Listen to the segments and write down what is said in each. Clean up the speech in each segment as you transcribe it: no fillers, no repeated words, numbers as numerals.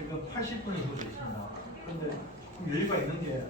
지금 80분이 후되어 있습니다. 그런데 좀 여유가 있는 게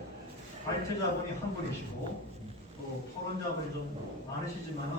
발제자분이 한 분이시고 또 토론자분이 좀 많으시지만은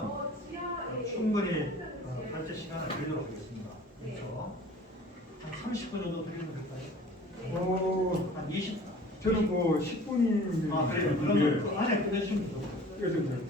충분히 발제 시간을 드리도록 하겠습니다. 그렇죠? 한 30분 정도 드리면 될까요? 한 20. 저는 뭐 10분이 그래요. 그러면 그 안에 끝내시면 되죠.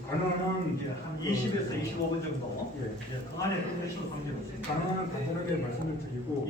가능한 한 20에서 25분 정도. 그 그 안에 끝내시면 관계없습니다. 가능한 간단하게 말씀을 드리고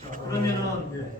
자, 그러면은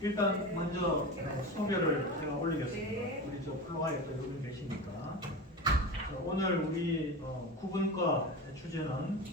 일단 먼저 소개를 제가 올리겠습니다. 우리 저 플로아에 또 여기 계시니까. 자, 오늘 우리 구분과 주제는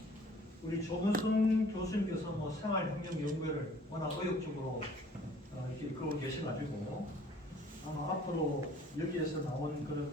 우리 조문순 교수님께서 뭐 생활행정연구회를 워낙 의욕적으로 이렇게 이끌고 계셔가지고 아마 앞으로 여기에서 나온 그런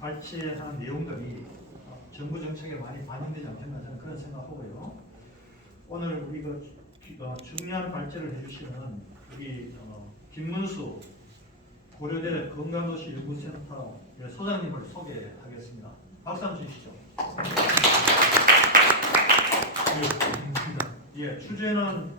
발췌하는 내용들이 정부 정책에 많이 반영되지 않겠나 저는 그런 생각하고요. 오늘 우리 중요한 발제를 해주시는 우리 김문수 고려대 건강도시연구센터 소장님을 소개하겠습니다. 박수 한번 주시죠. 주제는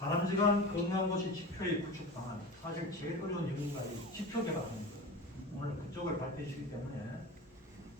바람직한 건강도시 지표의 구축 방안. 사실 제일 어려운 연구가 이 지표 개발하는 거예요. 오늘 그쪽을 발표해 주시기 때문에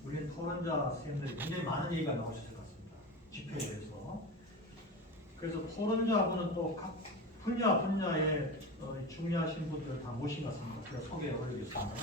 우리 토론자 선생님들이 굉장히 많은 얘기가 나오셨을 것 같습니다. 지표에 대해서. 그래서 토론자분은 또 각 분야의 중요하신 분들 다 모신 것 같습니다. 제가 소개해 올리겠습니다.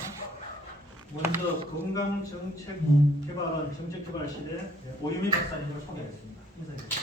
먼저 건강정책 개발은 정책개발실의 오유미 박사님을 소개하겠습니다. 인사드립니다.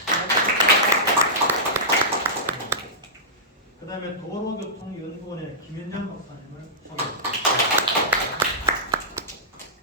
그 다음에 도로교통연구원의 김현정 박사님을 소개하겠습니다.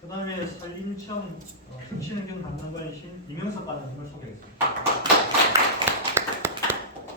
그 다음에 산림청 혁신행정 담당관이신 이명석 과장님을 소개하겠습니다.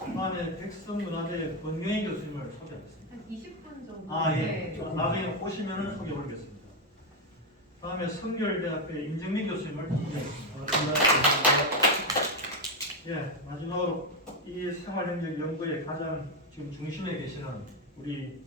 그 다음에 백성문화재 권명희 교수님을 소개하겠습니다. 한 20분 정도. 예. 나중에 오시면은 소개 올리겠습니다. 그 다음에 성결대학교의 임정민 교수님을 소개하겠습니다. 마지막으로 이 생활행정 연구의 가장 지금 중심에 계시는 우리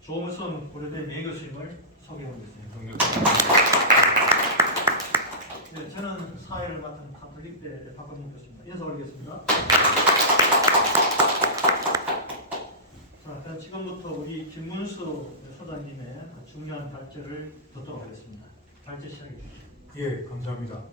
조무선 고려대 명예교수님을 소개해 보겠습니다. 저는 사회를 맡은 파블릭대 박광문 교수입니다. 인사 올리겠습니다. 자, 그럼 지금부터 우리 김문수 소장님의 중요한 발제를 듣도록 하겠습니다. 발제 시작해 주시죠. 감사합니다.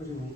아주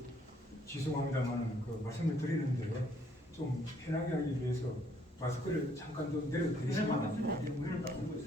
죄송합니다만 말씀을 드리는데 좀 편하게 하기 위해서 마스크를 잠깐 좀 내려도 되겠습니까?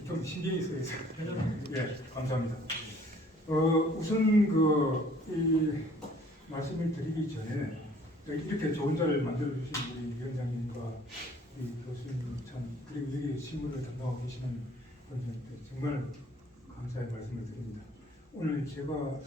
좀 신경이 쓰여서. 감사합니다. 우선 이 말씀을 드리기 전에 이렇게 좋은 자리를 만들어 주신 우리 위원장님과 우리 교수님 그리고 여기 신문을 담당하고 계시는 분들한테 정말 감사의 말씀을 드립니다. 오늘 제가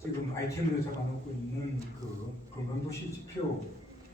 지금 아이템으로 잡아놓고 있는 그 건강도시 지표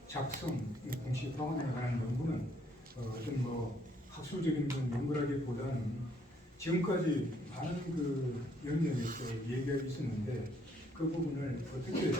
작성 공시 방안에 관한 연구는 어떤 학술적인 연구라기보다는 지금까지 많은 영역에서 얘기가 있었는데 그 부분을 어떻게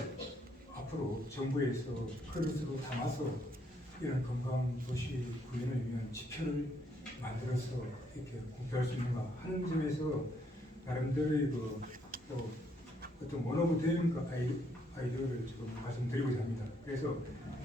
앞으로 정부에서 그릇으로 담아서 이런 건강도시 구현을 위한 지표를 만들어서 이렇게 공표할 수 있는가 하는 점에서 나름대로의 어떤 원 오브 데임 아이디어를 지금 말씀드리고자 합니다. 그래서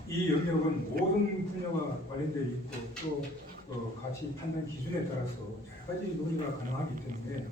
이 영역은 모든 분야와 관련되어 있고 또 가치 판단 기준에 따라서 여러 가지 논의가 가능하기 때문에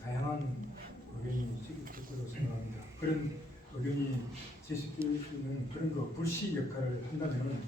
다양한 의견이 있을 것으로 생각합니다. 그런 의견이 제시될 수 있는 그런 불씨 역할을 한다면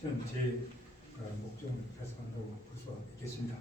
저는 제 목적을 달성한다고 볼 수가 있겠습니다.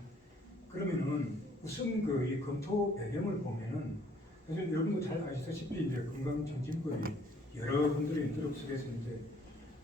그러면은 우선 이 검토 배경을 보면은 사실 여러분도 잘 아시다시피 이제 건강정진법이 여러 분들의 노력 속에서 이제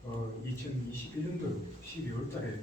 2021년도 12월달에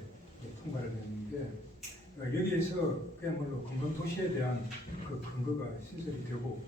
통과를 했는데 여기에서 그야말로 건강도시에 대한 그 근거가 신설이 되고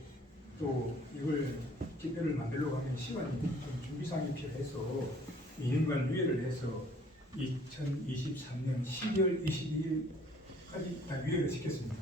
또 이걸 지표를 만들려고 하면 시간이 좀 준비상이 필요해서 2년간 유예를 해서 2023년 12월 22일까지 유예를 시켰습니다.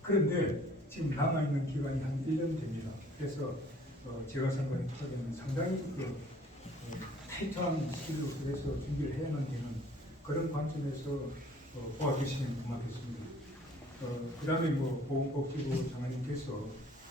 그런데 지금 남아있는 기간이 한 1년 됩니다. 그래서 제가 생각하기에는 상당히 타이트한 스케줄 속에서 준비를 해야만 되는 그런 관점에서 도와주시면 고맙겠습니다. 그 다음에 보건복지부 장관님께서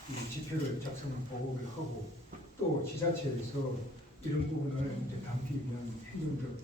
이 지표를 작성 보고를 하고 또 지자체에서 이런 부분을 이제 담기 위한 행정적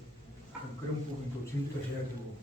그런 부분도 준비도 해야 되고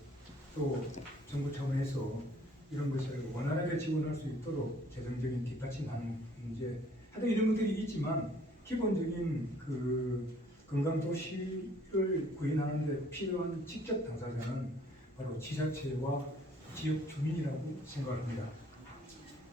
또 정부 차원에서 이런 것을 원활하게 지원할 수 있도록 재정적인 뒷받침하는 문제 하여튼 이런 것들이 있지만 기본적인 그 건강도시를 구현하는 데 필요한 직접 당사자는 바로 지자체와 지역 주민이라고 생각합니다.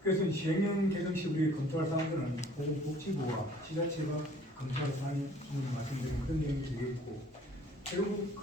그래서 시행령 개정 시 우리 검토할 사항들은 보건복지부와 지자체가 검토할 사항이 지금 말씀드린 그런 내용이 되겠고 결국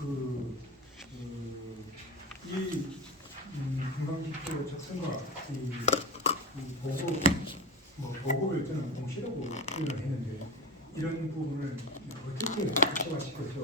이 건강지표 작성과 이 보고를 저는 동시라고 표현을 했는데 이런 부분을 어떻게 구체화시켜서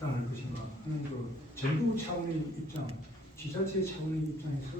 나갈 것인가 하는 그 정부 차원의 입장, 지자체 차원의 입장에서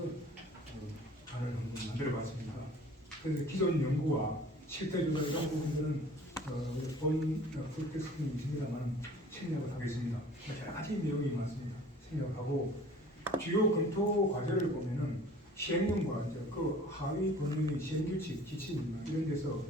안을 한번 만들어봤습니다. 그래서 기존 연구와 실태조사 이런 부분들은 본 프로젝트는 있습니다만 생략을 하겠습니다. 여러 가지 내용이 많습니다. 생략을 하고 주요 검토 과제를 보면은 시행령과 그 하위 권능의 시행규칙, 지침 이런 데서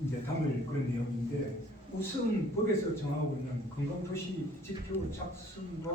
이제 담을 그런 내용인데 우선 법에서 정하고 있는 건강도시 지표 작성과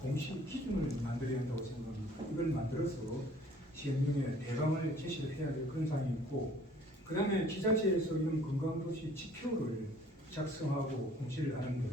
공시 기준을 만들어야 한다고 생각합니다. 이걸 만들어서 시행령에 대강을 제시를 해야 될 그런 사항이 있고 그 다음에 지자체에서 이런 건강도시 지표를 작성하고 공시를 하는데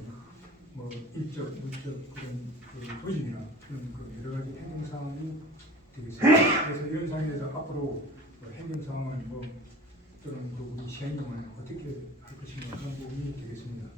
뭐 일적, 물적 그런 그 도중이나 그런 그 여러 가지 행정 사항이 되겠습니다. 그래서 이런 사항에 대해서 앞으로 행정 사항을 뭐 또는 그 우리 시행령을 어떻게 할 것인가 그런 부분이 되겠습니다.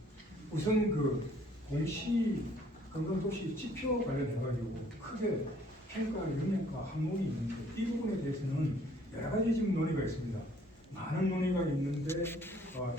우선 그 공시 건강도시 지표 관련해가지고 크게 평가, 영양가 항목이 있는데 이 부분에 대해서는 여러 가지 지금 논의가 있습니다. 많은 논의가 있는데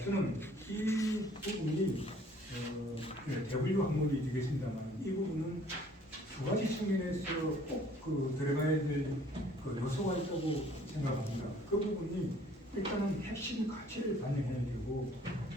저는 이 부분이 대분류 항목이 되겠습니다만 이 부분은 두 가지 측면에서 꼭 들어가야 될 그 요소가 있다고 생각합니다. 그 부분이 일단은 핵심 가치를 반영해야 되고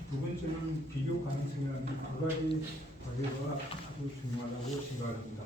두 번째는 비교 가능성이라는 두 가지 과제가 아주 중요하다고 생각합니다.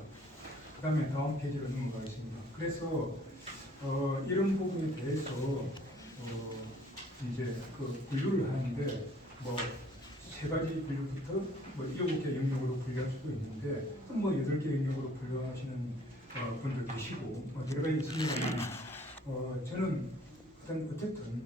그 다음에 다음 페이지로 넘어가겠습니다. 그래서 이런 부분에 대해서 이제 그 분류를 하는데 뭐 세 가지 분류부터 뭐 7개 영역으로 분류할 수도 있는데 또 뭐 8개 영역으로 분류하시는 분도 계시고 뭐 여러 가지 있습니다만 저는 어쨌든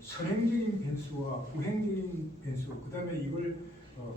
선행적인 변수와 부행적인 변수 그 다음에 이걸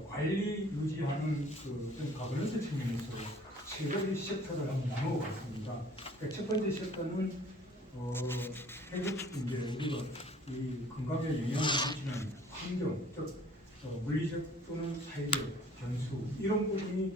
관리 유지하는 그 어떤 가버넌스 측면에서 세 가지 섹터를 한번 나누어봤습니다. 그러니까 첫 번째 섹터는 결국 이제 우리가 이 건강에 영향을 미치는 환경, 즉 물리적 또는 사회적 변수 이런 부분이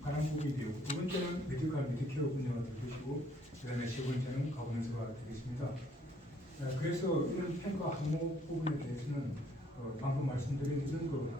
관한 부분이 되고 두 번째는 메디컬 메디케어 분야가 될 것이고 그 다음에 세 번째는 가버넌스가 되겠습니다. 그래서 이런 평가 항목 부분에 대해서는 방금 말씀드린 이런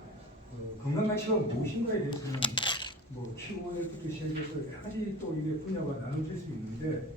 건강가치가 무엇인가에 대해서는 뭐 키워드부터 시작해서 여러 가지 또 이게 분야가 나눠질 수 있는데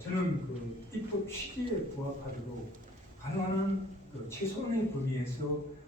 저는 그 입법 취지에 부합하도록 가능한 최소한의 범위에서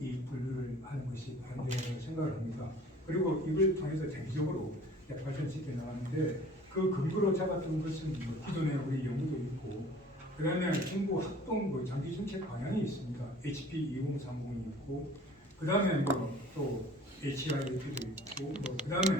이 분류를 하는 것이 바람직하다고 생각을 합니다. 그리고 이걸 통해서 장기적으로 발전시켜 나가는데 그 근거로 잡았던 것은 뭐 기존에 우리 연구도 있고 그 다음에 정부 합동 장기 정책 방향이 있습니다. HP 2030이 있고 그 다음에 뭐 또 HIF도 있고 뭐 그 다음에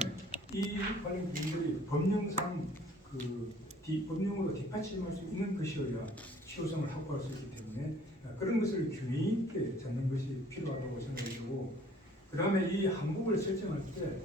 이 관련 부분들이 법령상 법령으로 뒷받침할 수 있는 것이어야 실효성을 확보할 수 있기 때문에 그런 것을 균형 있게 잡는 것이 필요하다고 생각되고 그 다음에 이 항목을 설정할 때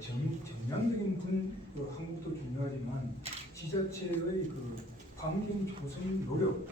정량적인 항목도 중요하지만 지자체의 그 환경 조성 노력,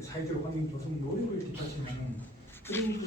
사회적 환경 조성 노력을 뒷받침하는 그런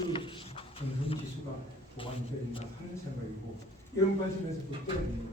전선 지수가 보완이 된다 하는 생각이고 이런 관점에서 볼 때는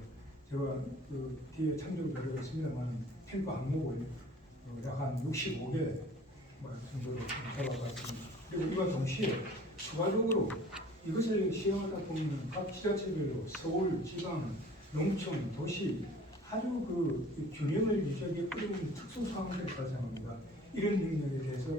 제가 뒤에 참조 자료가 있습니다만 평가 항목을 약 한 65개 정도로 잡아봤습니다. 그리고 이와 동시에 추가적으로 이것을 시행하다 보면 각 지자체별로 서울, 지방, 농촌, 도시 아주 균형을 유지하기 어려운 특수 상황들이 발생합니다. 이런 영역에 대해서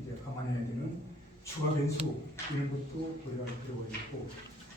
이제 감안해야 되는 추가 변수 이런 것도 고려할 필요가 있고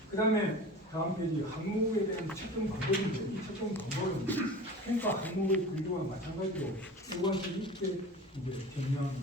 그 다음에 다음 페이지 항목에 대한 측정 방법인데 이 측정 방법은 평가 항목의 분류와 마찬가지로 일관성 있게 이제 정량,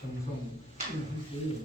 정성 이런 형태의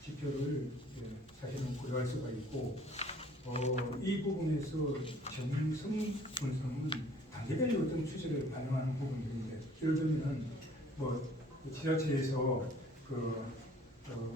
지표를 사실은 고려할 수가 있고 이 부분에서 정성 분석은 단계별 어떤 추세를 반영하는 부분들인데 예를 들면 뭐 지자체에서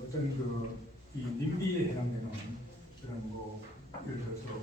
어떤 이 님비에 해당되는 그런 뭐 예를 들어서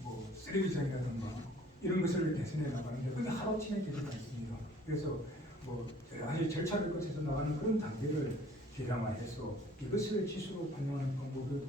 뭐 쓰레기장이라든가 이런 것을 개선해 나가는데 그게 하루아침에 되지는 않습니다. 그래서 뭐 여러 가지 절차를 거쳐서 나가는 그런 단계를 계량화해서 이것을 지수로 반영하는 방법을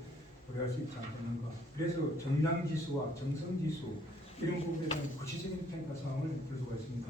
고려할 수 있지 않겠는가. 그래서 정량지수와 정성지수 이런 부분에 대한 구체적인 평가 사항을 볼 수가 있습니다.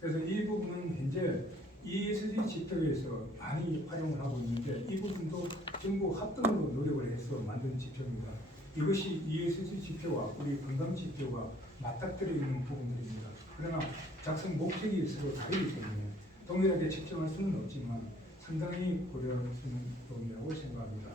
그래서 이 부분은 현재 ESG 지표에서 많이 활용을 하고 있는데 이 부분도 정부 합동으로 노력을 해서 만든 지표입니다. 이것이 ESG 지표와 우리 건강 지표가 맞닥뜨려 있는 부분들입니다. 그러나 작성 목적이 서로 다르기 때문에 동일하게 측정할 수는 없지만 상당히 고려할 수 있는 부분이라고 생각합니다.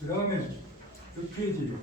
그 다음에 6페이지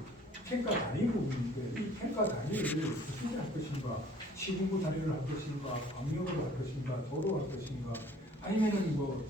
평가 단위 부분인데 이 평가 단위를 어떻게 할 것인가, 시군구 단위를 할 것인가, 광역으로 할 것인가, 도로 할 것인가, 아니면은 뭐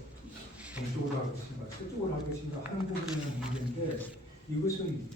동쪽으로 할 것인가, 서쪽으로 할 것인가 하는 부분의 문제인데 이것은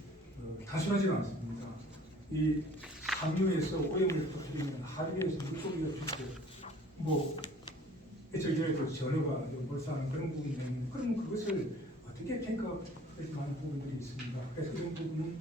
단순하지가 않습니다. 이 상류에서 오염을 터뜨리면 하류에서 물고기가 죽고 뭐 저기에도 전어가 몰사하는 그런 부분이 있는데 그럼 그것을 어떻게 평가하는 부분들이 있습니다. 그래서 이런 부분은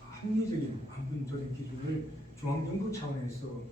합리적인 안분 조정 기준을 중앙정부 차원에서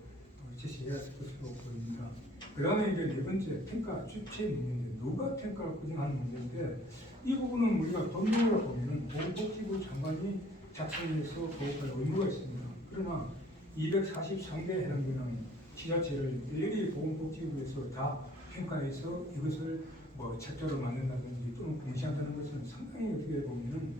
제시해야 할 것으로 보입니다. 그 다음에 이제 네 번째 평가 주체 문제인데 누가 평가를 구정하는 문제인데 이 부분은 우리가 법령으로 보면은 보건복지부 장관이 작성해서 보고할 의무가 있습니다. 그러나 243개에 해당되는 지자체를 일일이 보건복지부에서 다 평가해서 이것을 뭐 책자로 만든다든지 또는 공시한다는 것은 상당히 어떻게 보면은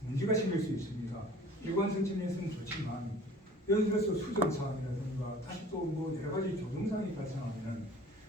문제가 생길 수 있습니다. 일관성 측면에서는 좋지만 예를 들어서 수정 사항이라든가 다시 또 뭐 여러 가지 조정 사항이 발생하면은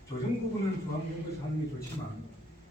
조정 부분은 중앙정부에서 하는 게 좋지만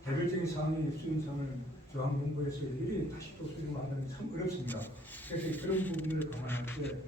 개별적인 사항의 수정 사항을 중앙정부에서 일일이 다시 또 수정을 한다는 게 참 어렵습니다. 그래서 그런 부분을 감안할 때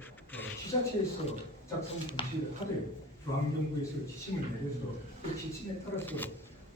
지자체에서 작성 공시를 하되 중앙정부에서 지침을 내려서 그 지침에 따라서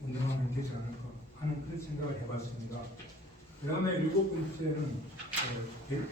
운영하면 되지 않을까 하는 그런 생각을 해봤습니다. 그 다음에 7번째는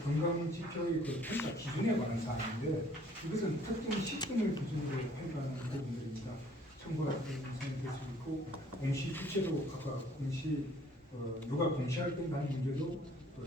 건강지표의 평가 기준에 관한 사항인데 이것은 특정 시점을 기준으로 평가하는 부분들입니다. 참고할 부분이 될 수 있고 공시 주체도 아까 공시 누가 공시할 건가 하는 문제도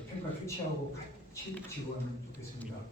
평가 주체하고 같이 지고하면 좋겠습니다.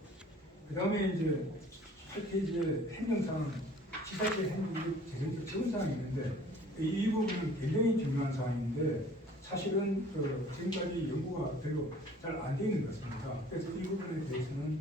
그 다음에 이제 8페이지에 행정사항은 지자체 행정적 재정적 지원사항이 있는데 이 부분은 굉장히 중요한 사항인데 사실은 지금까지 연구가 별로 잘 안 되어 있는 것 같습니다. 그래서 이 부분에 대해서는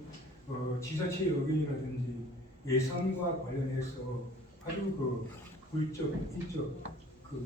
지자체의 의견이라든지 예산과 관련해서 아주 물적, 인적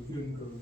이런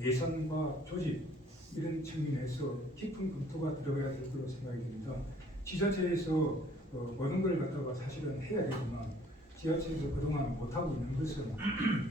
예산과 조직 이런 측면에서 깊은 검토가 들어가야 될 거로 생각이 됩니다. 지자체에서 모든 걸 갖다가 사실은 해야 되지만 지자체에서 그동안 못하고 있는 것은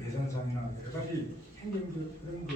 예산상이나 여러 가지 행정적 그런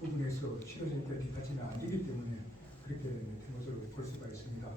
부분에서 실효성 있게 뒷받침이 안 되기 때문에 그렇게 된 것으로 볼 수가 있습니다.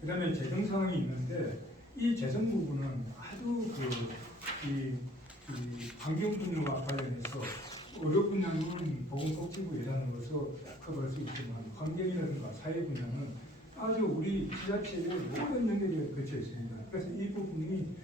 그 다음에 재정 상황이 있는데 이 재정 부분은 아주 이 환경 분야와 관련해서 의료 분야는 보건복지부 예산으로서 커버할 수 있지만 환경이라든가 사회 분야는 아주 우리 지자체의 모든 영역에 걸쳐 있습니다. 그래서 이 부분이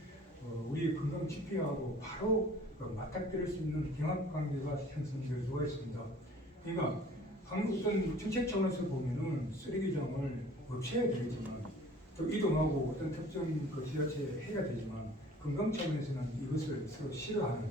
우리 건강 지표하고 바로 맞닥뜨릴 수 있는 경합 관계가 형성될 수가 있습니다. 그러니까 어떤 정책 차원에서 보면은 쓰레기장을 없애야 되겠지만 또 이동하고 어떤 특정 지자체에 해야 되지만 건강 차원에서는 이것을 서로 싫어하는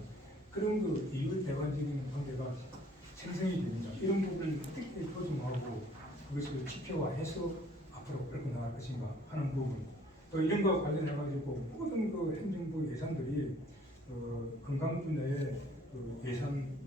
그런 이율대관적인 관계가 생성이 됩니다. 이런 부분을 어떻게 조정하고 그것을 지표화해서 앞으로 끌고 나갈 것인가 하는 부분. 또 이런 것과 관련해가지고 모든 행정부 예산들이 건강 분야의 예산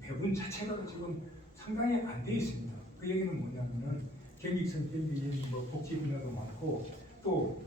배분 자체가 지금 상당히 안 돼 있습니다. 그 얘기는 뭐냐면은 경직성 때문에 복지 분야도 많고 또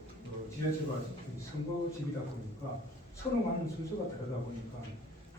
지자체가 선거집이다 보니까 선호하는 순서가 다르다 보니까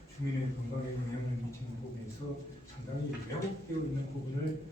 주민의 건강에 영향을 미치는 부분에서 상당히 왜곡되어 있는 부분을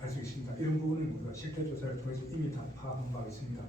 알 수 있습니다. 이런 부분은 우리가 실태 조사를 통해서 이미 다 파악한 바가 있습니다.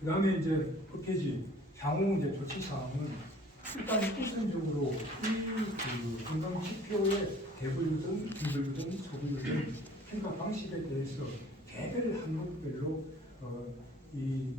그 다음에 이제 9페이지 향후 이제 조치 사항은 일단 우선적으로 이 건강 지표의 대분류든 비분류든 소비류든 평가 방식에 대해서 개별 항목별로 이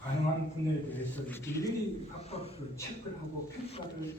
가능한 분야에 대해서 일일이 각각 체크를 하고 평가를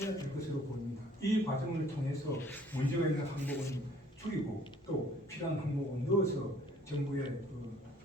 해야 될 것으로 보입니다. 이 과정을 통해서 문제가 있는 항목은 줄이고 또 필요한 항목은 넣어서 정부의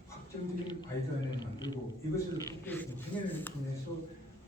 확정적인 가이드라인을 만들고 이것을 국회 공청회를 통해서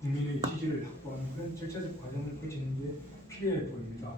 국민의 지지를 확보하는 그런 절차적 과정을 거치는 게 필요해 보입니다.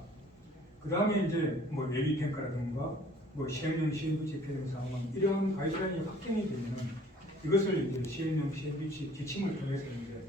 그 다음에 이제 뭐 예비 평가라든가 뭐 시행령 시행규칙 개정 상황 이러한 가이드라인이 확정이 되면은 이것을 이제 시행령 시행규칙 지침을 통해서 이제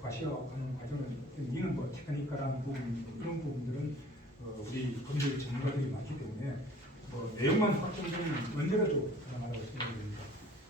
과시화하는 과정을 이는 뭐 테크니컬한 부분이고 이런 부분들은 우리 법률 전문가들이 많기 때문에 내용만 확정되면 언제라도 가능하다고 생각됩니다.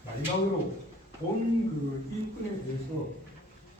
마지막으로 본 그 이권에 대해서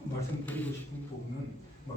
말씀드리고 싶은 부분은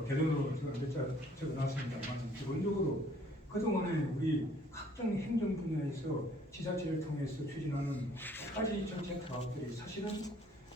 개론으로 제가 적어놨습니다만 기본적으로 그동안에 우리 각종 행정 분야에서 지자체를 통해서 추진하는 세 가지 정책 사업들이 사실은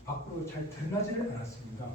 밖으로 잘 드러나지를 않았습니다.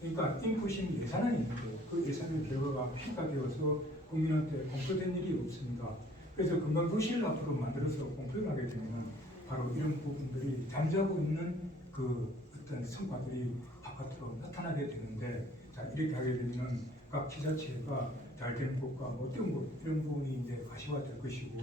그러니까 인풋인 예산은 있는데 그 예산의 결과가 평가되어서 국민한테 공표된 일이 없습니다. 그래서 금방 도시를 앞으로 만들어서 공표를 하게 되면 바로 이런 부분들이 잠자고 있는 그 어떤 성과들이 바깥으로 나타나게 되는데 자 이렇게 하게 되면 각 지자체가 잘 되는 곳과 어떤 곳 이런 부분이 이제 가시화될 것이고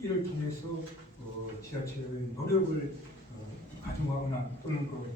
이를 통해서 지자체의 노력을 가중하거나 또는 그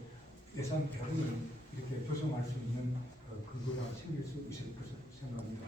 예산 배분을 이렇게 조성할 수 있는 근거가 생길 수 있을 것으로 생각합니다.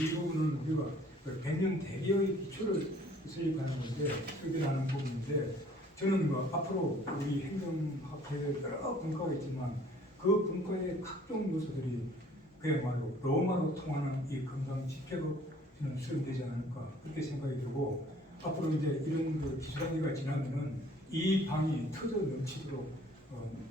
이 부분은 우리가 100년 대계의 기초를 수립하는 건데 수립하는 부분인데 저는 앞으로 우리 행정학회에 여러 분과가 있지만 그 분과의 각종 요소들이 그야말로 로마로 통하는 이 건강 지표로 저는 수렴되지 않을까 그렇게 생각이 들고 앞으로 이제 이런 그 기술단계가 지나면은 이 방이 터져 넘치도록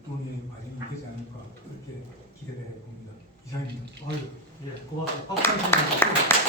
논의의 과정이 되지 않을까 그렇게 기대를 해봅니다. 이상입니다. 아유, 예, 고맙습니다. 박수 한번 주시죠.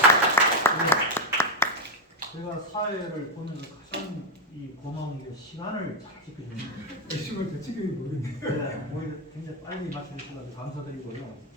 제가 사회를 보면서 가장 이 고마운 게 시간을 잘 지켜주는 거예요. 시간을 더 지키는 모르겠네요. 네, 오히려 굉장히 빨리 맞춰주셔서 감사드리고요.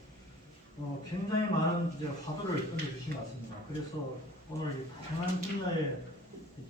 굉장히 많은 이제 화두를 던져주신 것 같습니다. 그래서 오늘 이 다양한 분야의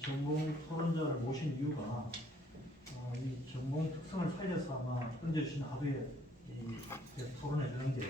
전공 토론자를 모신 이유가 이 전공 특성을 살려서 아마 던져주신 화두에 토론해 주는 게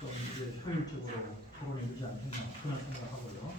좀 이제 효율적으로 토론해 주지 않겠나 그런 생각하고요.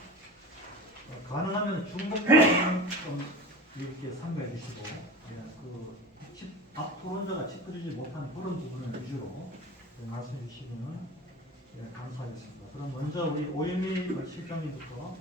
가능하면 중복적으로는 좀 이렇게 참가해 주시고 앞 토론자가 짚어주지 못한 그런 부분을 위주로 말씀해 주시면 감사하겠습니다. 그럼 먼저 우리 오윤미 실장님부터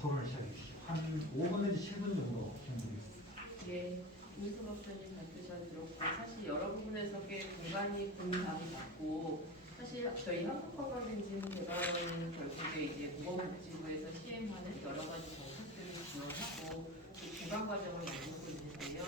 토론을 시작해 주시죠. 한 5분 내지 7분 정도 진행드리겠습니다. 네, 이민수 박사님 발표 잘 들었고 사실 여러 부분에서 꽤 공간이 분담이 맞고 사실 저희 한국건강검진 개발은 결국에 이제 보건복지부에서 시행하는 여러 가지 정책들을 지원하고 기반 과정을 만들고 있는데요.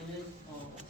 오늘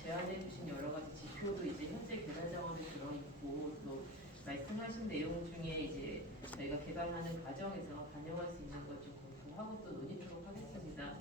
제안해 주신 여러 가지 지표도 이제 현재 개발 자원에 들어있고 또 말씀하신 내용 중에 이제 저희가 개발하는 과정에서 반영할 수 있는 것 좀 검토하고 또 논의토록 하겠습니다.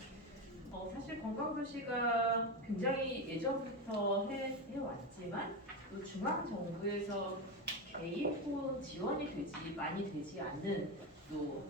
사실 건강도시가 굉장히 예전부터 해왔지만 또 중앙 정부에서 개입 혹은 지원이 많이 되지 않는 또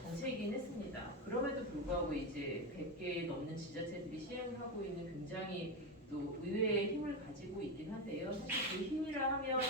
정책이긴 했습니다. 그럼에도 불구하고 이제 100개 넘는 지자체들이 시행을 하고 있는 굉장히 또 의외의 힘을 가지고 있긴 한데요. 사실 그 힘이라 하면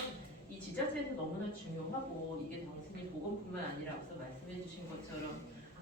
이 지자체에서 너무나 중요하고 이게 단순히 보건뿐만 아니라 앞서 말씀해주신 것처럼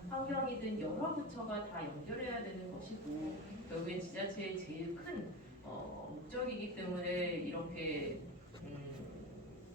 환경이든 여러 부처가 다 연결해야 되는 것이고 결국엔 지자체의 제일 큰 목적이기 때문에 이렇게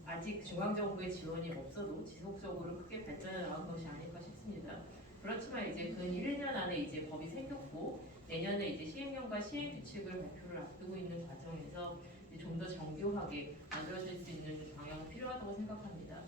아직 중앙정부의 지원이 없어도 지속적으로 크게 발전해 나간 것이 아닐까 싶습니다. 그렇지만 이제 근 1년 안에 이제 법이 생겼고 내년에 이제 시행령과 시행규칙을 발표를 앞두고 있는 과정에서 좀 더 정교하게 만들어질 수 있는 방향이 필요하다고 생각합니다.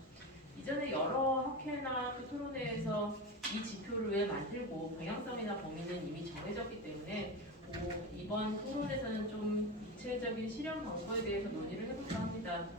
이전에 여러 학회나 또 토론회에서 이 지표를 왜 만들고 방향성이나 범위는 이미 정해졌기 때문에 이번 토론에서는 좀 구체적인 실현 방법에 대해서 논의를 해볼까 합니다.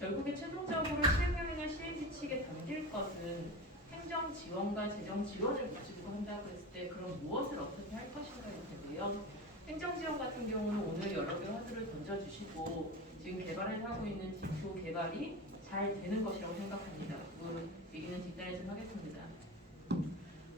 결국에 최종적으로 시행령이나 시행규칙에 담길 것은 행정 지원과 재정 지원을 모집으로 한다고 했을 때 그럼 무엇을 어떻게 할 것인가일 텐데요. 행정 지원 같은 경우는 오늘 여러 개 화두를 던져주시고 지금 개발을 하고 있는 지표 개발이 잘 되는 것이라고 생각합니다. 그 얘기는 뒷단에서 하겠습니다.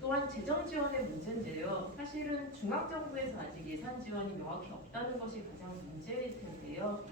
또한 재정 지원의 문제인데요. 사실은 중앙정부에서 아직 예산 지원이 명확히 없다는 것이 가장 문제일 텐데요.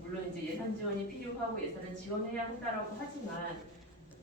물론 이제 예산 지원이 필요하고 예산을 지원해야 한다라고 하지만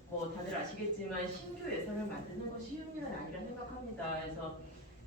뭐 다들 아시겠지만 신규 예산을 만드는 것이 쉬운 일은 아니라 생각합니다. 그래서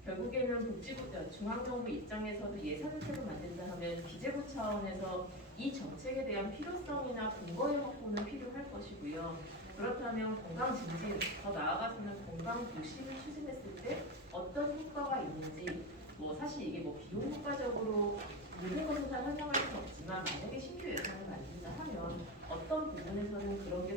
결국에는 복지부, 중앙정부 입장에서도 예산을 새로 만든다 하면 기재부 차원에서 이 정책에 대한 필요성이나 근거의 확보는 필요할 것이고요. 그렇다면 건강 증진, 더 나아가서는 건강 도시를 추진했을 때 어떤 효과가 있는지, 뭐 사실 이게 뭐 비용 효과적으로 모든 것을 다 설명할 수 없지만 만약에 신규 예산을 만든다 하면 어떤 부분에서는 그런 게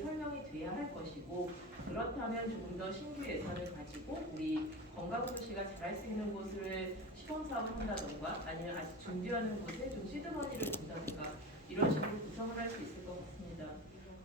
설명이 돼야 할 것이고, 그렇다면 조금 더 신규 예산을 가지고 우리 건강도시가 잘할 수 있는 곳을 시범사업을 한다던가 아니면 아직 준비하는 곳에 좀 시드머니를 준다던가 이런 식으로 구성을 할 수 있을 것 같습니다.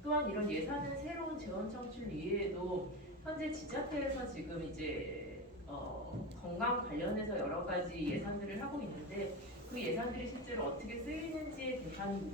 또한 이런 예산은 새로운 재원 창출 이외에도 현재 지자체에서 지금 이제 건강 관련해서 여러 가지 예산들을 하고 있는데 그 예산들이 실제로 어떻게 쓰이는지에 대한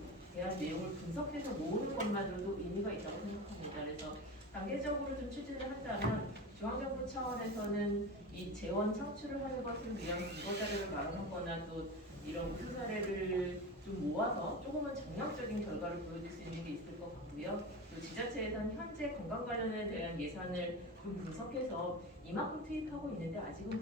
내용을 분석해서 모으는 것만으로도 의미가 있다고 생각합니다. 그래서 단계적으로 좀 추진을 한다면 중앙정부 차원에서는 이 재원 창출을 하는 것을 위한 근거 자료를 마련하거나 또 이런 우수 사례를 좀 모아서 조금은 정량적인 결과를 보여줄 수 있는 게 있을 것 같고요. 또 지자체에서는 현재 건강 관련에 대한 예산을 좀 분석해서 이만큼 투입하고 있는데 아직은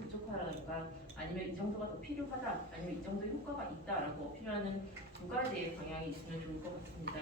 부족하다든가 아니면 이 정도가 더 필요하다 아니면 이 정도의 효과가 있다라고 어필하는 두 가지의 방향이 있으면 좋을 것 같습니다.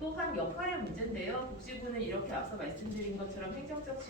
또한 역할의 문제인데요. 복지부는 이렇게 앞서 말씀드린 것처럼 행정적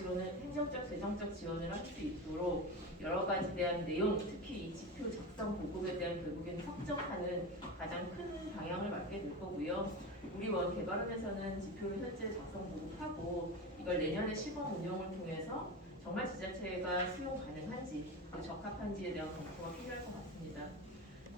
재정적 지원을 할 수 있도록 여러 가지에 대한 내용, 특히 이 지표 작성 보급에 대한 결국에는 확정하는 가장 큰 방향을 맡게 될 거고요. 우리 원 개발원에서는 지표를 현재 작성 보급하고 이걸 내년에 시범 운영을 통해서 정말 지자체가 수용 가능한지 또 적합한지에 대한 검토가 필요할 것 같습니다.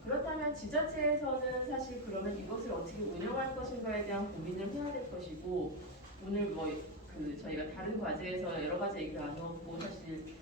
그렇다면 지자체에서는 사실 그러면 이것을 어떻게 운영할 것인가에 대한 고민을 해야 될 것이고 오늘 뭐 저희가 다른 과제에서 여러 가지 얘기를 나누었고 사실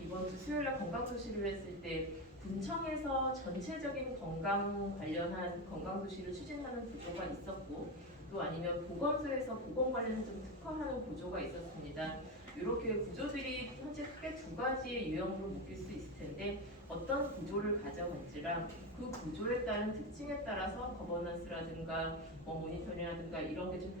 이번 주 수요일날 건강도시를 했을 때 군청에서 전체적인 건강 관련한 건강도시를 추진하는 구조가 있었고 또 아니면 보건소에서 보건 관련을 좀 특화하는 구조가 있었습니다. 이렇게 구조들이 현재 크게 두 가지의 유형으로 묶일 수 있을 텐데 어떤 구조를 가져갈지랑 그 구조에 따른 특징에 따라서 거버넌스라든가 모니터링이라든가 이런 게 좀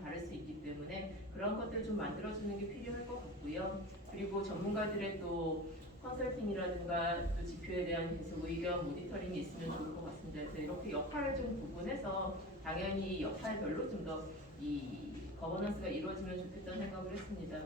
다를 수 있기 때문에 그런 것들을 좀 만들어주는 게 필요할 것 같고요. 그리고 전문가들의 또 컨설팅이라든가 또 지표에 대한 계속 의견 모니터링이 있으면 좋을 것 같습니다. 그래서 이렇게 역할을 좀 구분해서 당연히 역할별로 좀 더 이 거버넌스가 이루어지면 좋겠다는 생각을 했습니다.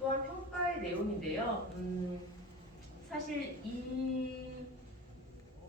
또한 평가의 내용인데요. 사실 이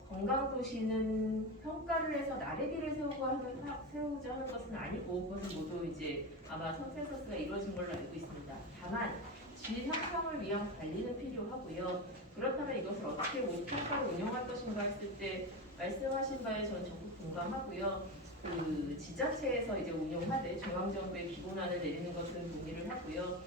건강도시는 평가를 해서 나래비를 세우자 하는 것은 아니고 그것은 모두 이제 아마 컨센서스가 이루어진 걸로 알고 있습니다. 다만 질 향상을 위한 관리는 필요하고요. 그렇다면 이것을 어떻게 평가를 운영할 것인가 했을 때 말씀하신 바에 저는 적극 공감하고요. 그 지자체에서 이제 운영하되 중앙정부의 기본안을 내리는 것은 동의를 하고요.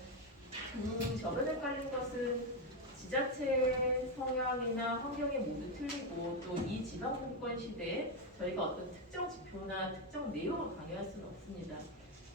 저번에 깔린 것은 지자체 성향이나 환경이 모두 틀리고 또 이 지방분권 시대에 저희가 어떤 특정 지표나 특정 내용을 강요할 수는 없습니다.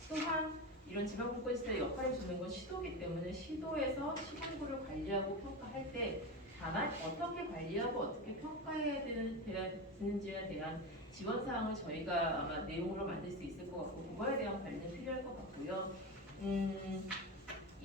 또한 이런 지방분권 시대에 역할을 주는 건 시도이기 때문에 시도에서 시군구를 관리하고 평가할 때 다만 어떻게 관리하고 어떻게 평가해야 되는지에 대한 지원사항을 저희가 아마 내용으로 만들 수 있을 것 같고 그거에 대한 관리는 필요할 것 같고요.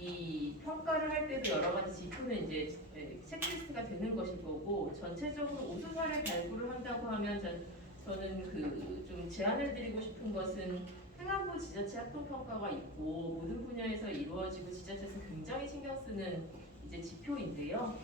이 평가를 할 때도 여러 가지 지표는 이제 체크리스트가 되는 것일 거고 전체적으로 우수사례 발굴을 한다고 하면 저는 좀 제안을 드리고 싶은 것은 행안부 지자체 합동평가가 있고 모든 분야에서 이루어지고 지자체에서 굉장히 신경 쓰는 이제 지표인데요.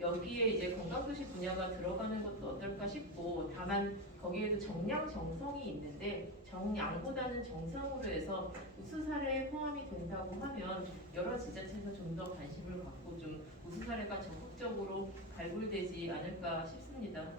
여기에 이제 건강도시 분야가 들어가는 것도 어떨까 싶고 다만 거기에도 정량 정성이 있는데 정량보다는 정성으로 해서 우수 사례에 포함이 된다고 하면 여러 지자체에서 좀 더 관심을 갖고 좀 우수 사례가 적극적으로 발굴되지 않을까 싶습니다.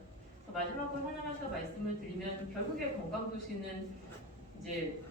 마지막으로 하나만 더 말씀을 드리면 결국에 건강도시는 이제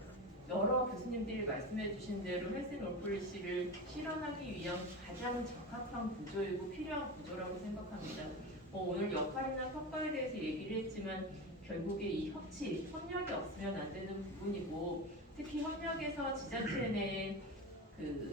여러 교수님들이 말씀해 주신 대로 헬스놀폴리시를 실현하기 위한 가장 적합한 구조이고 필요한 구조라고 생각합니다. 오늘 역할이나 평가에 대해서 얘기를 했지만 결국에 이 협력이 없으면 안 되는 부분이고 특히 협력에서 지자체 내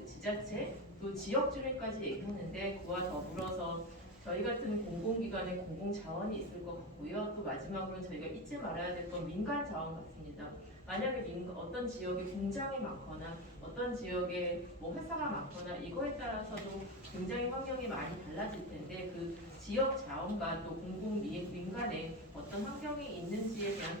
지자체 또 지역주민까지 얘기했는데 그와 더불어서 저희 같은 공공기관의 공공자원이 있을 것 같고요. 또 마지막으로는 저희가 잊지 말아야 될 건 민간자원 같습니다. 만약에 어떤 지역에 공장이 많거나 어떤 지역에 뭐 회사가 많거나 이거에 따라서도 굉장히 환경이 많이 달라질 텐데 그 지역 자원과 또 민간의 어떤 환경이 있는지에 대한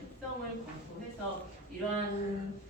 특성을 검토해서 이러한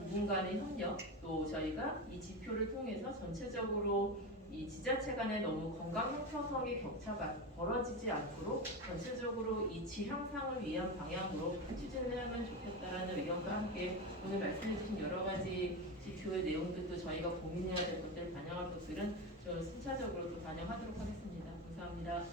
부분 간의 협력 또 저희가 이 지표를 통해서 전체적으로 이 지자체 간에 너무 건강 형평성의 격차가 벌어지지 않도록 전체적으로 이 질 향상을 위한 방향으로 추진을 하면 좋겠다라는 의견과 함께 오늘 말씀해주신 여러 가지 지표의 내용들도 저희가 고민해야 될 것들 반영할 것들은 저 순차적으로 또 반영하도록 하겠습니다. 감사합니다.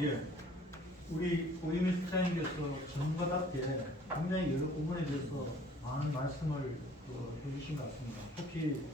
예. 우리 오유미 실장님께서 전문가답게 굉장히 여러 부분에 대해서 많은 말씀을 해주신 것 같습니다. 특히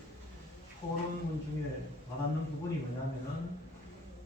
토론문 중에 와닿는 부분이 뭐냐면은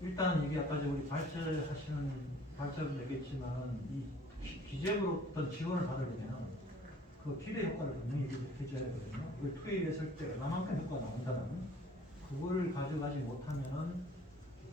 일단 이게 아까 우리 발제를 얘기했지만 이 기재부로 어떤 지원을 받으려면 그 기대 효과를 분명히 해줘야 되거든요. 그걸 투입했을 때 얼마만큼 효과가 나온다는 그걸 가져가지 못하면은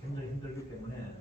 굉장히 힘들기 때문에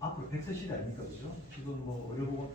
앞으로 100세 시대 아닙니까, 그죠? 지금 뭐 의료보건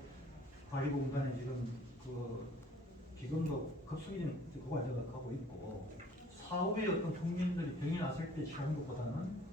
관리공단에 지금 그 비금도 급속히 그거 가져가고 있고 사후에 어떤 국민들이 병이 났을 때 치료하는 것보다는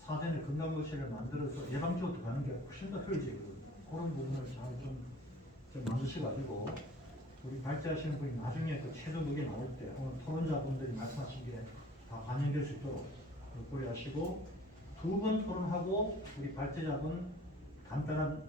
사전에 건강도시를 만들어서 예방적으로 가는 게 훨씬 더 효율적이거든요. 그런 부분을 좀 만드셔가지고 우리 발제하시는 분이 나중에 그 최종 의견 나올 때 오늘 토론자분들이 말씀하신 게 다 반영될 수 있도록 고려하시고 두 번 토론하고 우리 발제자분 간단한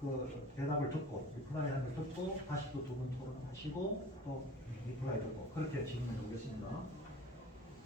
그 대답을 듣고 리플라이 하는 걸 듣고 다시 또 두 번 토론하시고 또 리플라이 듣고 그렇게 진행해 보겠습니다.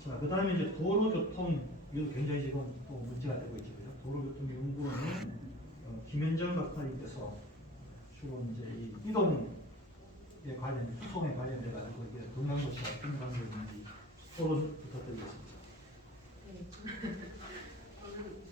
자, 그 다음에 이제 도로교통 이것도 굉장히 지금 또 문제가 되고 있죠. 그죠? 도로교통연구원은 김현정 박사님께서 주로 이제 이 이동에 관련, 수송에 관련돼 가지고 이게 건강도시가 어떤 관계가 있는지 토론 부탁드리겠습니다. 저는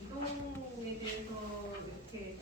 이동에 대해서 이렇게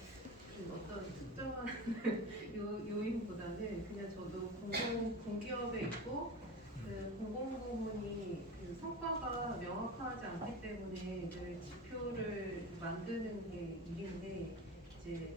어떤 특정한 요인보다는 그냥 저도 공기업에 있고 공공부문이 성과가 명확하지 않기 때문에 이제 지표를 만드는 게 일인데 이제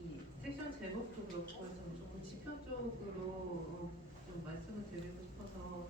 이 섹션 제목도 그렇고 해서 조금 지표 쪽으로 좀 말씀을 드리고 싶어서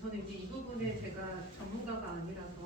저는 이제 이 부분에 제가 전문가가 아니라서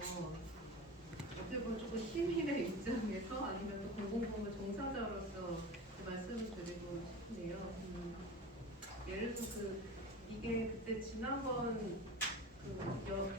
어떻게 보면 조금 시민의 입장에서 아니면 공공부문 종사자로서 말씀을 드리고 싶은데요. 예를 들어서 이게 그때 지난번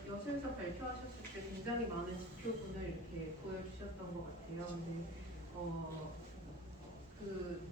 여수에서 발표하셨을 때 굉장히 많은 지표분을 이렇게 보여주셨던 것 같아요. 근데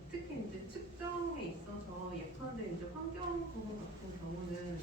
특히 이제 측정에 있어서 예컨대 이제 환경 부분 같은 경우는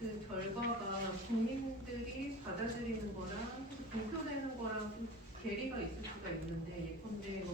그 결과가 국민들이 받아들이는 거랑 공표되는 거랑 좀 괴리가 있을 수가 있는데 예컨대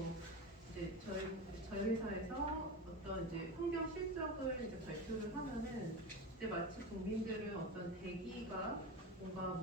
이제 저희 회사에서 어떤 이제 환경 실적을 이제 발표를 하면은 그때 마치 국민들은 어떤 대기가 뭔가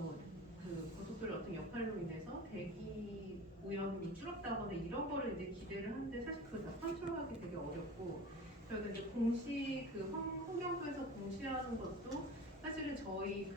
그 고속도로 어떤 역할로 인해서 대기 오염이 줄었다거나 이런 거를 이제 기대를 하는데 사실 그걸 다 컨트롤하기 되게 어렵고 그래서 이제 환경부에서 공시하는 것도 사실은 저희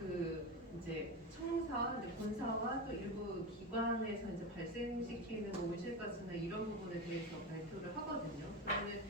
이제 청사, 이제 본사와 또 일부 기관에서 이제 발생시키는 온실가스나 이런 부분에 대해서 발표를 하거든요. 그러면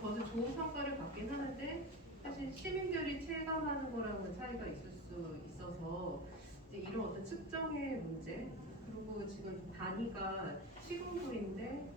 거기서 좋은 성과를 받긴 하는데 사실 시민들이 체감하는 거랑은 차이가 있을 수 있어서 이제 이런 어떤 측정의 문제 그리고 지금 단위가 시군구인데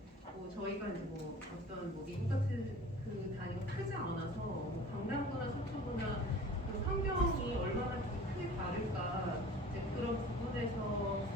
저희가 어떤 미국 같은 그 단위가 크지 않아서 강남구나 서초구나 그 환경이 얼마나 크게 다를까 이제 그런 부분에서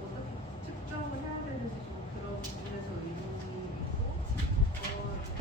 어떻게 측정을 해야 되는지 좀 그런 부분에서 의문이 있고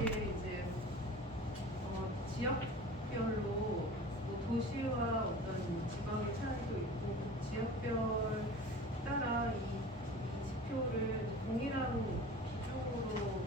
이게 이제 지역별로 도시와 어떤 지방의 차이도 있고 지역별 따라 이 지표를 동일한 기준으로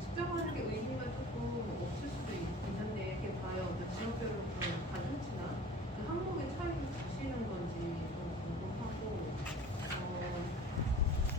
측정하는 게 의미가 조금 없을 수도 있는데 이게 과연 지역별로 가중치나 그 항목의 차이를 주시는 건지 좀 궁금하고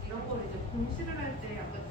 이런 거를 이제 공시를 할 때 약간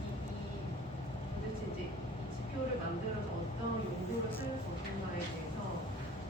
도대체 이제 이 지표를 만들어서 어떤 용도로 쓸 것인가에 대해서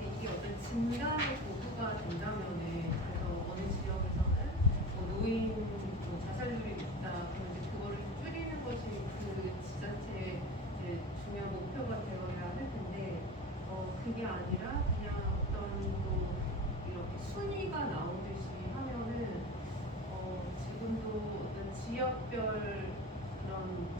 이게 어떤 진단의 도구가 된다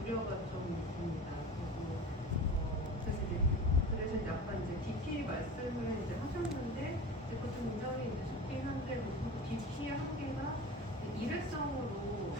우려가 좀 있습니다. 그래서 이제 약간 이제 DP 말씀을 이제 하셨는데 그것도 굉장히 이제 좋긴 한데 DP의 한계가 일회성으로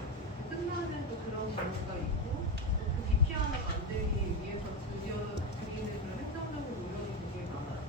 끝나는 또 그런 경우가 있고 그 DP 하나가 안 되기 위해서 드리는 그런 행정적인 노력이 되게 많아서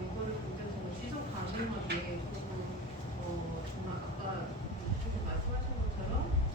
이거를 굉장히 정말 지속 가능하게 조금 정말 아까 말씀하신 것처럼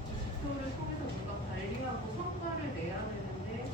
지표를 통해서 뭔가 관리하고 성과를 내야 되는데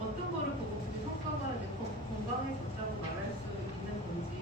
어떤 거를 보고 그 성과가 이제 건강해졌다고 말할 수 있는 건지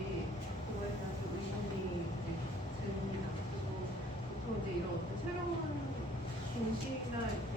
그거에 대한 또 의문이 이제 질문이 닥치고 보통 이제 이런 어떤 새로운 공시나 이렇게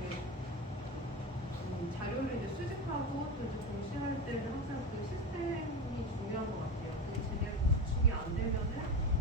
자료를 이제 수집하고 또 이제 공시할 때는 항상 그 시스템이 중요한 것 같아요. 그 제대로 구축이 안 되면은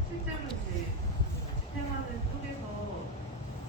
실제로 이제 집행하는 쪽에서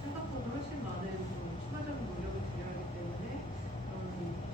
생각보다 훨씬 많은 좀 추가적인 노력을 들여야 하기 때문에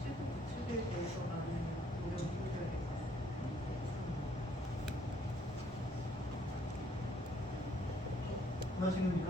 시스템 구축에 대해서 많은 노력을 기울여야 될 것 같습니다. 하시는입니까?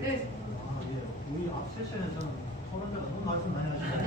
네. 아, 예. 우리 앞 세션에서는 토론자가 너무 말씀 많이 하시는데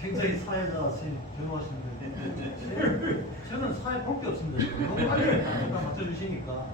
굉장히 사회자 선생님 변호하시는데 저는 사회 볼 게 없습니다. 너무 빨리 딱 맞춰주시니까.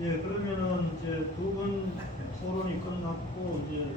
예, 그러면은 이제 두 분 토론이 끝났고 이제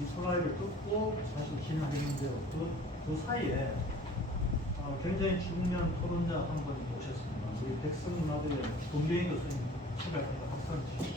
이 슬라이드를 뜯고 다시 진행하겠는데요. 그 사이에 굉장히 중요한 토론자 한 분 모셨습니다. 우리 백성문화대회 동경인 교수님 출발합니다. 박수 한번 주시죠.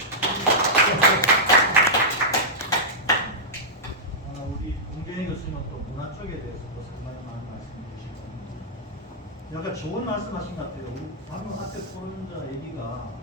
우리 동경인 교수님은 또 문화 쪽에 대해서도 상당히 많은 말씀을 주시고 약간 좋은 말씀하신 것 같아요. 방금 앞에 토론자 얘기가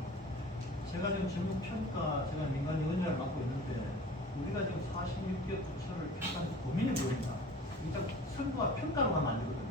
제가 지금 전문 평가, 제가 민간 연구를 맡고 있는데 우리가 지금 46개 부처를 평가해서 고민이 뭐냐. 일단 선거와 평가로 가면 안 되거든요.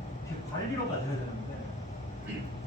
관리로 가져야 되는데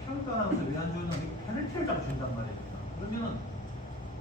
평가하면서 왜 안 주는 페널티를 딱 준단 말입니다. 그러면은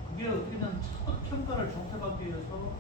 그게 어떻게든 첫 평가를 종합하기 위해서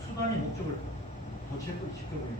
수단이 목적을 지켜버리는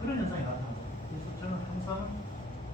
그런 현상이 나타나요. 그래서 저는 항상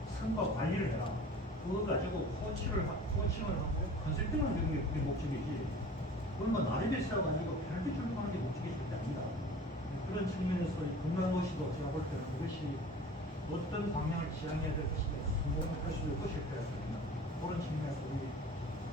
선거 관리를 해라. 그거 가지고 코칭을 하고 컨설팅을 하는 게 그게 목적이지. 그건 뭐 나름의 시라고 아니고 별빛 주는 하는 게 목적이 절대 아니다. 그런 측면에서 건강한 것이도 제가 볼 때는 그것이 어떤 방향을 지향해야 될 것이다. 성공을 할 수 있고 실패할 수 있는 그런 측면에서 우리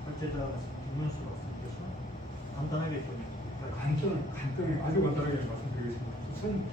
발제자 김문수 박사님께서 간단하게 좀 간단히 아주 간단하게 말씀드리겠습니다. 우선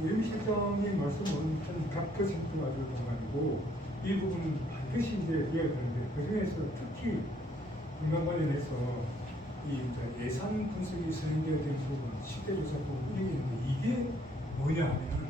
우임 실장님 말씀은 한 100% 아주 동감이고 이 부분은 반드시 이제 이해야 되는데 그 중에서 특히 건강 관련해서 이 예산 분석이 선행되어야 되는 부분, 10대 조사 부분 이게 있는데 이게 뭐냐 하면은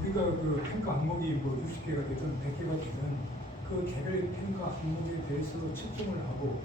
우리가 그 평가 항목이 뭐 60개가 되든 100개가 되든 그 개별 평가 항목에 대해서 측정을 하고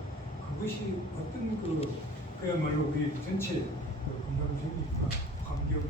그것이 어떤 그야말로 우리 전체 건강주의과 환경,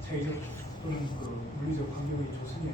사회적 또는 물리적 환경의 조성에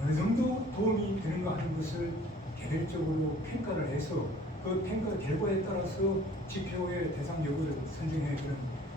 어느 정도 도움이 되는가 하는 것을 개별적으로 평가를 해서 그 평가 결과에 따라서 지표의 대상 여부를 선정해야 되는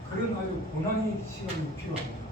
그런 아주 고난의 시간이 필요합니다.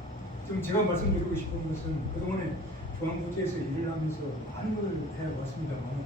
지금 제가 말씀드리고 싶은 것은 그동안에 중앙부처에서 일을 하면서 많은 걸 해왔습니다만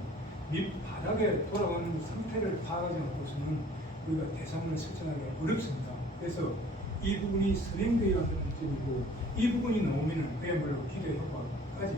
밑바닥에 돌아가는 상태를 파악하지 않고서는 우리가 대상을 설정하기 어렵습니다. 그래서 이 부분이 선행되어야 하는 점이고 이 부분이 나오면 그야말로 기대 효과까지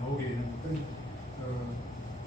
나오게 되는 그런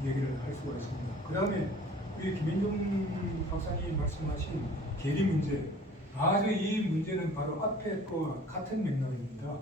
얘기를 할 수가 있습니다. 그 다음에 우리 김현종 박사님 말씀하신 계리 문제, 아주 이 문제는 바로 앞에 거와 같은 맥락입니다.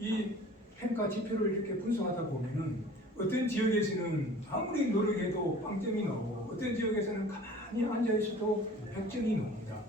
이 평가 지표를 이렇게 분석하다 보면은 어떤 지역에서는 아무리 노력해도 빵점이 나오고 어떤 지역에서는 가만히 앉아있어도 100점이 나옵니다.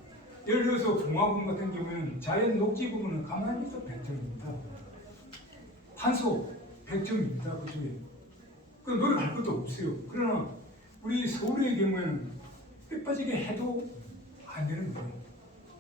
예를 들어서 봉화군 같은 경우에는 자연 녹지 부분은 가만히 있어도 100점입니다. 탄소 100점입니다. 그쪽에. 그 노력할 것도 없어요. 그러나 우리 서울의 경우에는 뼈빠지게 해도 안 되는 거예요.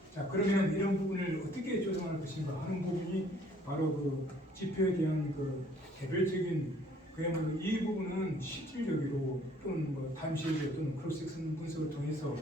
자, 그러면 이런 부분을 어떻게 조정할 것인가 하는 부분이 바로 그 지표에 대한 그 개별적인 그야말로 이 부분은 실질적으로 또는 뭐 타임시리즈 또는 크로스섹션 분석을 통해서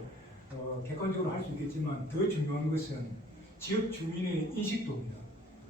객관적으로 할 수 있겠지만 더 중요한 것은 지역 주민의 인식도입니다.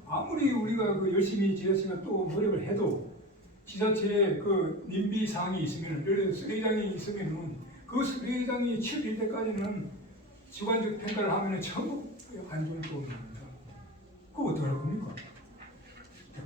아무리 우리가 열심히 지자체가 또 노력을 해도 지자체에 그 nim비 사항이 있으면 예를 들어 쓰레기장이 있으면은 그 쓰레기장이 치워질 때까지는 주관적 평가를 하면은 전부 안 좋은 부분입니다. 그거 어떡할 겁니까?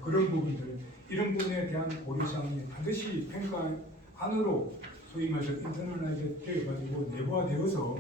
그런 부분들, 이런 부분에 대한 고려사항이 반드시 평가 안으로 소위 말해서 인터널라이즈 되어가지고 내부화되어서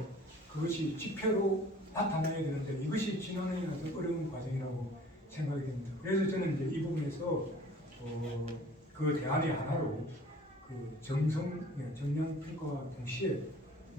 그것이 지표로 나타나야 되는데 이것이 진화의 아주 어려운 과정이라고 생각이 됩니다. 그래서 저는 이제 이 부분에서 그 대안의 하나로 그 정량 평가와 동시에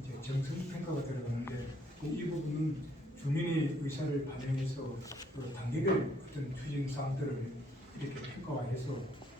이제 정성 평가가 들어가는데 이 부분은 주민의 의사를 반영해서 그 단계별 어떤 추진 사항들을 이렇게 평가화해서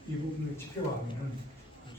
이 부분을 지표화하면은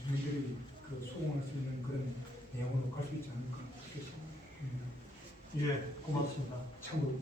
주민들이 그 수긍할 수 있는 그런 내용으로 갈 수 있지 않을까 그렇게 생각합니다. 예, 고맙습니다. 참고로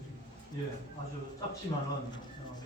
예, 아주 짧지만은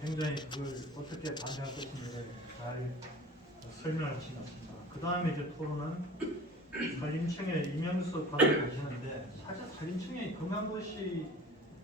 굉장히 그걸 어떻게 반대할 것인지를 잘 설명을 주셨습니다. 그 다음에 이제 토론은 산림청의 이명수 관을 보시는데 사실 산림청의 건강도시를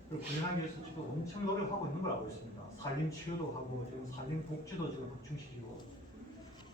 구현하기 위해서 지금 엄청 노력하고 있는 걸 알고 있습니다. 산림치유도 하고 지금 산림복지도 지금 확충시키고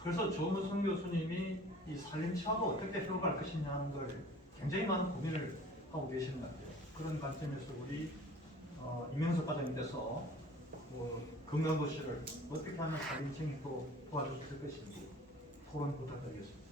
그래서 조무성 교수님이 이 산림치유도 어떻게 해결할 것이냐 하는 걸 굉장히 많은 고민을 하고 계시는 것 같아요. 그런 관점에서 우리 이명석 과장님께서 건강도시를 어떻게 하면 산림청이 또 도와줄 수 있을 것인지 토론 부탁드리겠습니다.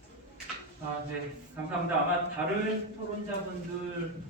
네, 감사합니다. 아마 다른 토론자분들은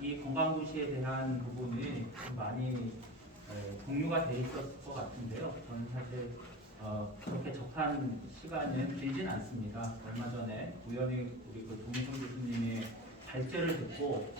이 건강도시에 대한 부분이 좀 많이 공유가 돼 있었을 것 같은데요. 저는 사실 그렇게 적한 시간은 길진 않습니다. 얼마 전에 우연히 우리 그 조무성 교수님의 발제를 듣고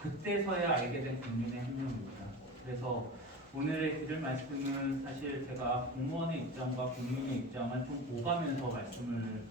그때서야 알게 된 국민의 한 명입니다. 그래서 오늘 드릴 말씀은 사실 제가 공무원의 입장과 국민의 입장을 좀 오가면서 말씀을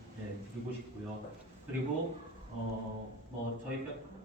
드리고 싶고요. 그리고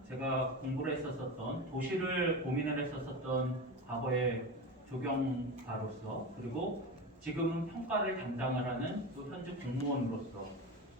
제가 공부를 했었던 도시를 고민을 했었던 과거의 조경가로서 그리고 지금은 평가를 담당을 하는 또 현직 공무원으로서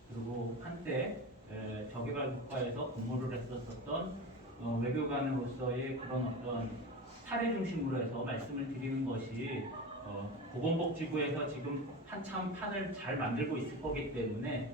그리고 한때 저개발국가에서 근무를 했었던 외교관으로서의 그런 어떤 사례 중심으로 해서 말씀을 드리는 것이 보건복지부에서 지금 한참 판을 잘 만들고 있을 거기 때문에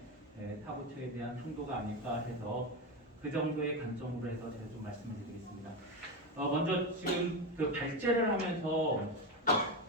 타부처에 대한 상도가 아닐까 해서 그 정도의 관점으로 해서 제가 좀 말씀을 드리겠습니다. 먼저 지금 그 발제를 하면서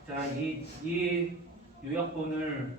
자, 이 요약본을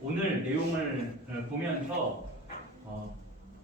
오늘 내용을 보면서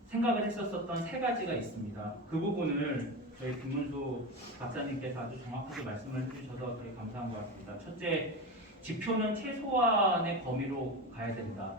생각을 했었던 세 가지가 있습니다. 그 부분을 저희 김문수 박사님께서 아주 정확하게 말씀을 해주셔서 되게 감사한 것 같습니다. 첫째, 지표는 최소한의 범위로 가야 된다.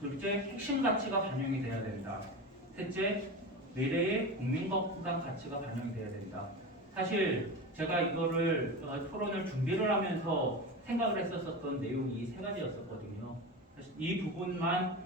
둘째, 핵심 가치가 반영이 돼야 된다. 셋째, 미래의 국민건강 가치가 반영이 돼야 된다. 사실 제가 이거를 토론을 준비를 하면서 생각을 했었던 내용이 이 세 가지였었거든요. 사실 이 부분만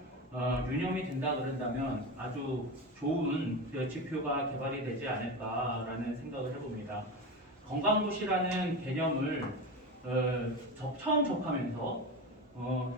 유념이 된다 그런다면 아주 좋은 지표가 개발이 되지 않을까라는 생각을 해봅니다. 건강도시라는 개념을 처음 접하면서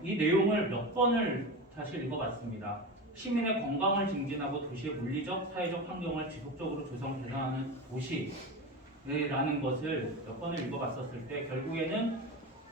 이 내용을 몇 번을 사실 읽어봤습니다. 시민의 건강을 증진하고 도시의 물리적, 사회적 환경을 지속적으로 조성, 개선하는 도시라는 것을 몇 번을 읽어봤었을 때 결국에는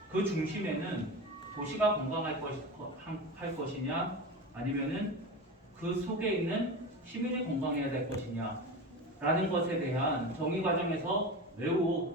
그 중심에는 도시가 건강할 것이냐 아니면은 그 속에 있는 시민이 건강해야 될 것이냐 라는 것에 대한 정의 과정에서 매우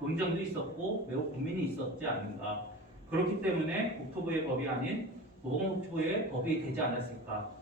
논쟁도 있었고 매우 고민이 있었지 않은가. 그렇기 때문에 국토부의 법이 아닌 보건복지부의 법이 되지 않았을까.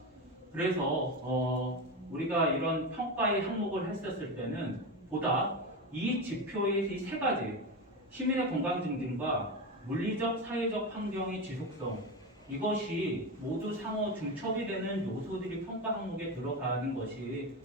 그래서 우리가 이런 평가의 항목을 했었을 때는 보다 이 지표의 이 세 가지 시민의 건강 증진과 물리적, 사회적 환경의 지속성 이것이 모두 상호 중첩이 되는 요소들이 평가 항목에 들어가는 것이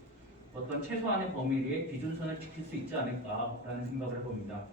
어떤 최소한의 범위의 기준선을 지킬 수 있지 않을까라는 생각을 해봅니다.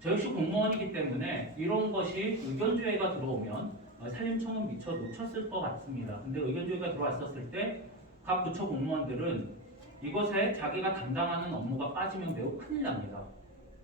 저 역시 공무원이기 때문에 이런 것이 의견조회가 들어오면 산림청은 미처 놓쳤을 것 같습니다. 근데 의견조회가 들어왔었을 때 각 부처 공무원들은 이것에 자기가 담당하는 업무가 빠지면 매우 큰일 납니다.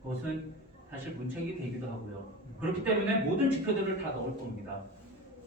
그것은 사실 문책이 되기도 하고요. 그렇기 때문에 모든 지표들을 다 넣을 겁니다.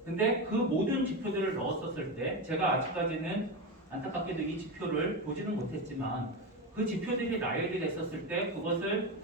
근데 그 모든 지표들을 넣었었을 때 제가 아직까지는 안타깝게도 이 지표를 보지는 못했지만 그 지표들이 나열이 됐었을 때 그것을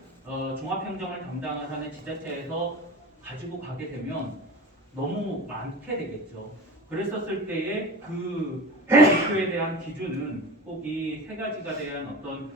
종합행정을 담당을 하는 지자체에서 가지고 가게 되면 너무 많게 되겠죠. 그랬었을 때의 그 지표에 대한 기준은 꼭 이 세 가지가 대한 어떤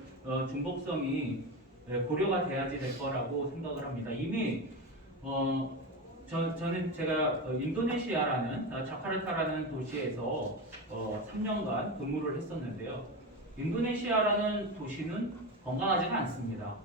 중복성이 고려가 돼야지 될 거라고 생각을 합니다. 이미 저는 제가 인도네시아라는 자카르타라는 도시에서 3년간 근무를 했었는데요. 인도네시아라는 도시는 건강하지가 않습니다.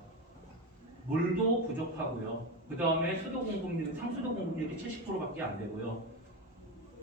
물도 부족하고요. 그 다음에 상수도 공급률이 70%밖에 안 되고요.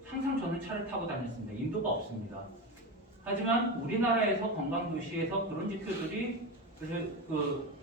항상 저는 차를 타고 다녔습니다. 인도가 없습니다. 하지만 우리나라에서 관광도시에서 그런 지표들이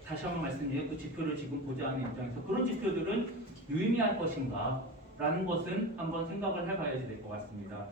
다시 한번 말씀드리면 그 지표를 지금 보지 않는 입장에서 그런 지표들은 유의미할 것인가 라는 것은 한번 생각을 해봐야지 될 것 같습니다.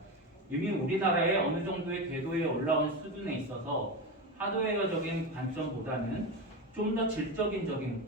이미 우리나라의 어느 정도의 궤도에 올라온 수준에 있어서 하드웨어적인 관점보다는 좀 더 질적인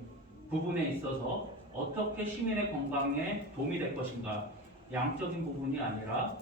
부분에 있어서 어떻게 시민의 건강에 도움이 될 것인가, 양적인 부분이 아니라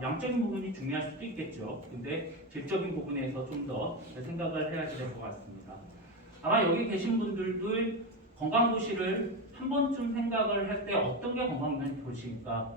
양적인 부분이 중요할 수도 있겠죠. 근데 질적인 부분에서 좀 더 생각을 해야지 될 것 같습니다. 아마 여기 계신 분들도 건강도시를 한 번쯤 생각을 할 때 어떤 게 건강도시일까?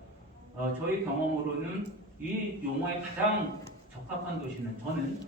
저희 경험으로는 이 용어에 가장 적합한 도시는 저는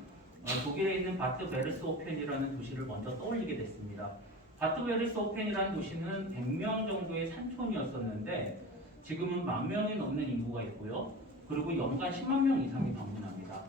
독일에 있는 바트 베르스호펜이라는 도시를 먼저 떠올리게 됐습니다. 바트 베르스호펜이라는 도시는 100명 정도의 산촌이었었는데 지금은 10,000명이 넘는 인구가 있고요. 그리고 연간 10만 명 이상이 방문합니다.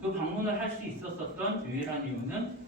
그 방문을 할 수 있었던 유일한 이유는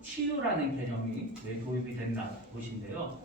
치유라는 개념이 도입이 된 곳인데요.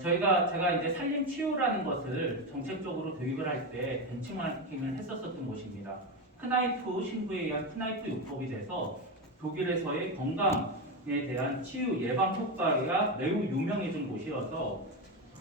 제가 이제 산림 치유라는 것을 정책적으로 도입을 할 때 벤치마킹을 했었던 곳입니다. 크나이프 신부에 의한 크나이프 요법이 돼서 독일에서의 건강에 대한 치유 예방 효과가 매우 유명해진 곳이어서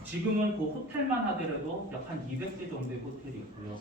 지금은 그 호텔만 하더라도 약 한 200개 정도의 호텔이 있고요.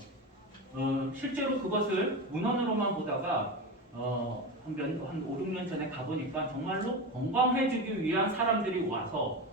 실제로 그것을 문헌으로만 보다가 한 5, 6년 전에 가보니까 정말로 건강해지기 위한 사람들이 와서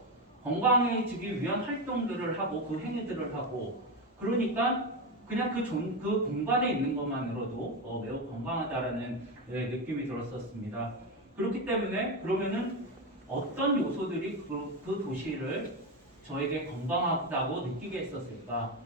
건강해지기 위한 활동들을 하고 그 행위들을 하고 그러니까 그냥 그 공간에 있는 것만으로도 매우 건강하다라는 느낌이 들었었습니다. 그렇기 때문에 그러면은 어떤 요소들이 그 도시를 저에게 건강하다고 느끼게 했었을까?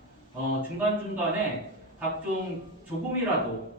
중간중간에 각종 조금이라도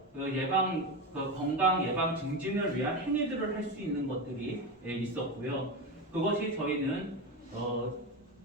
건강 예방 증진을 위한 행위들을 할 수 있는 것들이 있었고요. 그것이 저희는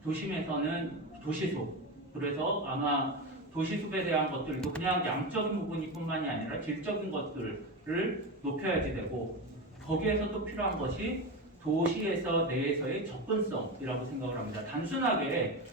도심에서는 도시숲, 그래서 아마 도시숲에 대한 것들도 그냥 양적인 부분뿐만이 아니라 질적인 것들을 높여야지 되고 거기에서 또 필요한 것이 도시에서 내에서의 접근성이라고 생각을 합니다. 단순하게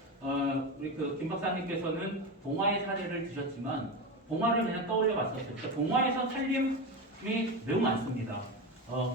우리 김 박사님께서는 봉화의 사례를 드셨지만 봉화를 그냥 떠올려 봤었을 때 봉화에서 산림이 매우 많습니다.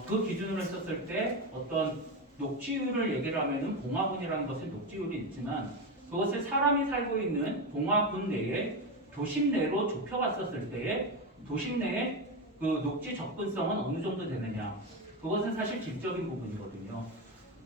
그 기준으로 했었을 때 어떤 녹지율을 얘기를 하면은 봉화군이라는 것은 녹지율이 있지만 그것을 사람이 살고 있는 봉화군 내에 도심 내로 좁혀갔었을 때에 도심 내에 그 녹지 접근성은 어느 정도 되느냐? 그것은 사실 질적인 부분이거든요.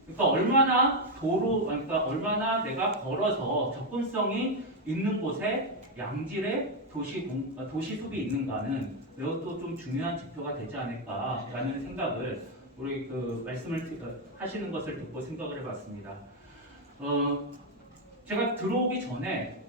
그러니까 얼마나 내가 걸어서 접근성이 있는 곳에 양질의 도시숲이 있는가는 매우 또 좀 중요한 지표가 되지 않을까라는 생각을 우리 말씀을 하시는 것을 듣고 생각을 해봤습니다. 제가 들어오기 전에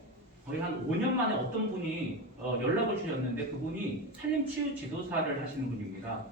거의 한 5년 만에 어떤 분이 연락을 주셨는데 그분이 산림치유 지도사를 하시는 분입니다.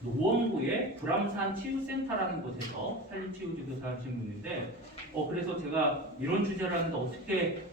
노원구의 불암산 치유센터라는 곳에서 산림치유 지도사 하시는 분인데 그래서 제가 이런 주제를 하는데 어떻게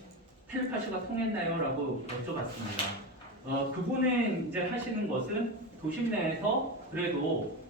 텔레파시가 통했나요? 라고 여쭤봤습니다. 그분이 이제 하시는 것은 도심 내에서 그래도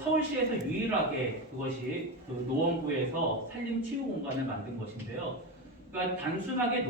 서울시에서 유일하게 그것이 노원구에서 산림치유 공간을 만든 것인데요. 그러니까 단순하게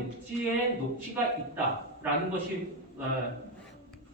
녹지가 있다라는 것이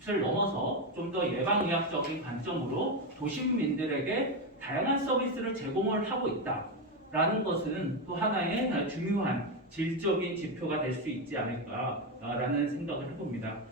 를 넘어서 좀 더 예방의학적인 관점으로 도시민들에게 다양한 서비스를 제공을 하고 있다라는 것은 또 하나의 중요한 질적인 지표가 될 수 있지 않을까라는 생각을 해봅니다.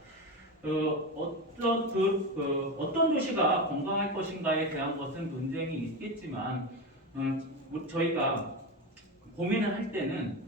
어떤 도시가 건강할 것인가에 대한 것은 논쟁이 있겠지만 저희가 고민을 할 때는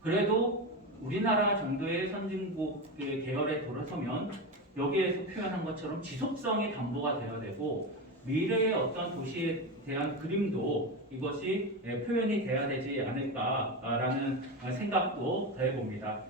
그래도 우리나라 정도의 선진국의 계열에 돌아서면 여기에서 표현한 것처럼 지속성이 담보가 되어야 되고 미래의 어떤 도시에 대한 그림도 이것이 표현이 돼야 되지 않을까라는 생각도 해봅니다.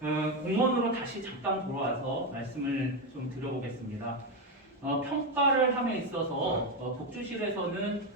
공원으로 다시 잠깐 돌아와서 말씀을 좀 드려보겠습니다. 평가를 함에 있어서 독주실에서는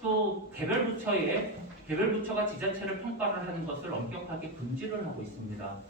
또 개별 부처가 지자체를 평가를 하는 것을 엄격하게 금지를 하고 있습니다.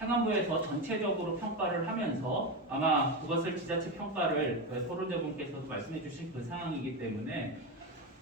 행안부에서 전체적으로 평가를 하면서 아마 그것을 지자체 평가를 토론자분께서도 말씀해 주신 그 상황이기 때문에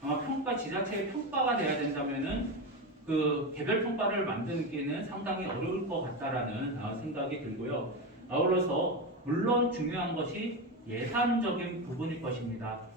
아마 지자체의 평가가 돼야 된다면은 그 개별 평가를 만들기는 상당히 어려울 것 같다라는 생각이 들고요. 아울러서 물론 중요한 것이 예산적인 부분일 것입니다.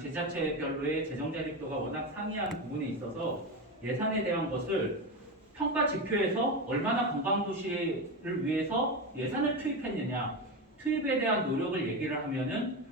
지자체별로의 재정 자립도가 워낙 상이한 부분에 있어서 예산에 대한 것을 평가 지표에서 얼마나 관광도시를 위해서 예산을 투입했느냐, 투입에 대한 노력을 얘기를 하면은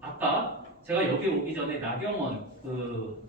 아까 제가 여기 오기 전에 나경원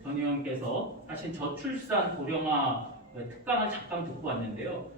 전 의원께서 하신 저출산 고령화 특강을 잠깐 듣고 왔는데요.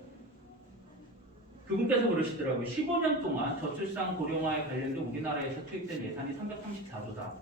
그분께서 그러시더라고요. 15년 동안 저출산 고령화에 관련된 우리나라에서 투입된 예산이 334조다.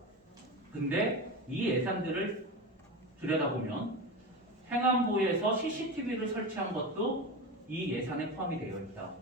근데 이 예산들을 들여다보면 행안부에서 CCTV를 설치한 것도 이 예산에 포함이 되어 있다.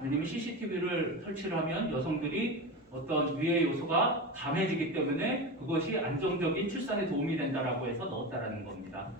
왜냐면 CCTV를 설치를 하면 여성들이 어떤 위해 요소가 감해지기 때문에 그것이 안정적인 출산에 도움이 된다라고 해서 넣었다라는 겁니다.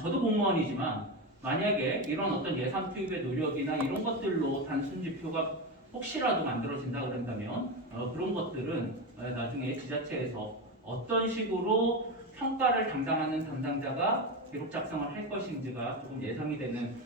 저도 공무원이지만 만약에 이런 어떤 예산 투입의 노력이나 이런 것들로 단순 지표가 혹시라도 만들어진다 그런다면 그런 것들은 나중에 지자체에서 어떤 식으로 평가를 담당하는 담당자가 기록 작성을 할 것인지가 조금 예상이 되는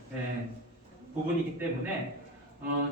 부분이기 때문에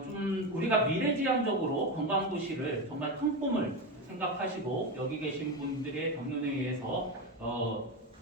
좀 우리가 미래지향적으로 관광도시를 정말 큰 꿈을 생각하시고 여기 계신 분들의 경륜에 의해서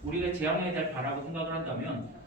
우리가 지향해야 될 바라고 생각을 한다면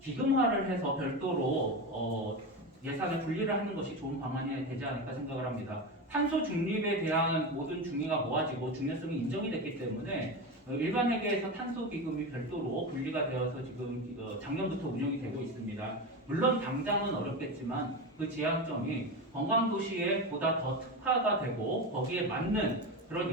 기금화를 해서 별도로 예산을 분리를 하는 것이 좋은 방안이 되지 않을까 생각을 합니다. 탄소 중립에 대한 모든 중의가 모아지고 중요성이 인정이 됐기 때문에 일반 회계에서 탄소 기금이 별도로 분리가 되어서 지금 작년부터 운영이 되고 있습니다. 물론 당장은 어렵겠지만 그 지향점이 관광도시에 보다 더 특화가 되고 거기에 맞는 그런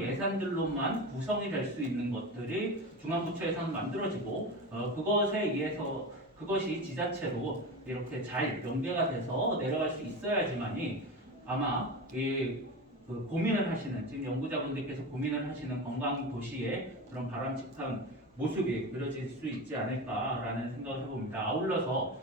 예산들로만 구성이 될 수 있는 것들이 중앙부처에서는 만들어지고 그것에 의해서 그것이 지자체로 이렇게 잘 연계가 돼서 내려갈 수 있어야지만이 아마 그 고민을 하시는 지금 연구자분들께서 고민을 하시는 관광도시의 그런 바람직한 모습이 그려질 수 있지 않을까라는 생각을 해봅니다. 아울러서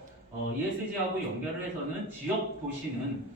ESG하고 연결을 해서는 지역 도시는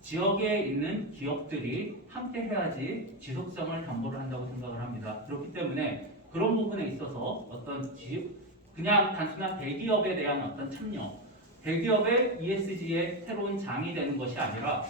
지역에 있는 기업들이 함께 해야지 지속성을 담보를 한다고 생각을 합니다. 그렇기 때문에 그런 부분에 있어서 어떤 그냥 단순한 대기업에 대한 어떤 참여, 대기업의 ESG의 새로운 장이 되는 것이 아니라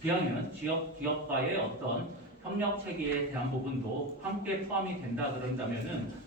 기왕이면 지역 기업과의 어떤 협력 체계에 대한 부분도 함께 포함이 된다 그런다면은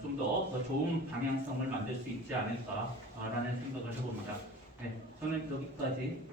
좀 더 좋은 방향성을 만들 수 있지 않을까라는 생각을 해봅니다. 네, 저는 여기까지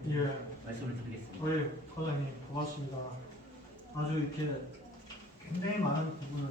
말씀을 드리겠습니다. 네, 과장님 고맙습니다. 아주 이렇게 굉장히 많은 부분을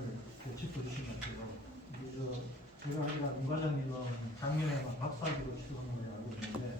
짚어주신 것 같아요. 제가 아니라 윤 과장님은 작년에 박사학위로 취업한 걸 알고 있는데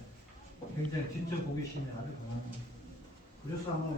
굉장히 진짜 호기심이 아주 강합니다. 그래서 아마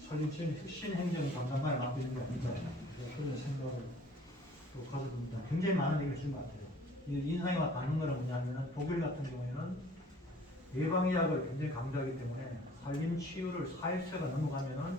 설립체는 혁신 행정 담당관을 맡고 있는 게 아닌가 그런 생각을 또 가져봅니다. 굉장히 많은 얘기를 준 것 같아요. 인상이 닿는 거는 뭐냐면 독일 같은 경우에는 예방의학을 굉장히 강조하기 때문에 산림 치유를 4일세가 넘어가면은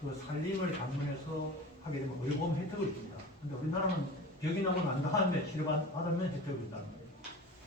그 산림을 방문해서 하게 되면 의료보험 혜택을 줍니다. 근데 우리나라는 병이 나고 난 다음에 치료받으면 혜택을 준다는 거예요.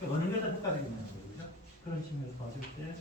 그러니까 어느 게 더 효과적이냐는 거예요. 그죠? 그런 측면에서 봤을 때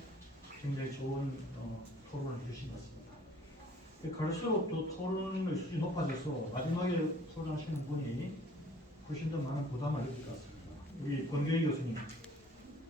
굉장히 좋은 토론을 주신 것 같습니다. 갈수록 또 토론의 수준이 높아져서 마지막에 토론하시는 분이 훨씬 더 많은 부담을 느낄 것 같습니다. 우리 권경희 교수님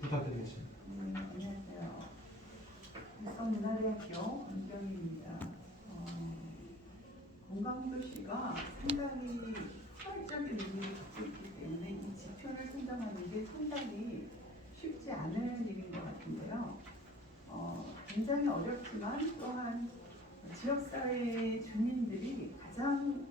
부탁드리겠습니다. 네, 안녕하세요. 일성문화대학교 권경희입니다. 건강도시가 상당히 포괄적인 의미를 갖고 있기 때문에 이 지표를 선정하는 게 상당히 쉽지 않은 일인 것 같은데요. 굉장히 어렵지만 또한 지역사회 주민들이 가장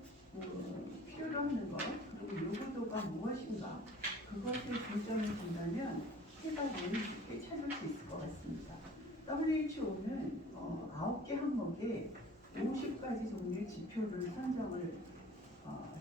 필요로 하는 것 그리고 요구도가 무엇인가 그것을 중점을 둔다면 해답을 쉽게 찾을 수 있을 것 같습니다. WHO는 9개 항목에 50가지 종류의 지표를 선정을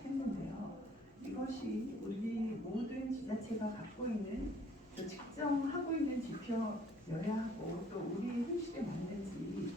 했는데요. 이것이 우리 모든 지자체가 갖고 있는 측정하고 있는 지표여야 하고 또 우리 현실에 맞는지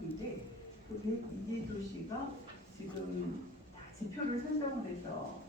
지역인데 그 102개 도시가 지금 다 지표를 선정을 해서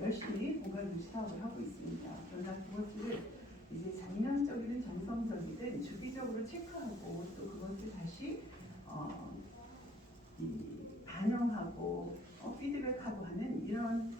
열심히 공간도시 사업을 하고 있습니다. 그러나 그것을 이제 장량적이든 정성적이든 주기적으로 체크하고 또 그것을 다시 반영하고 피드백하고 하는 이런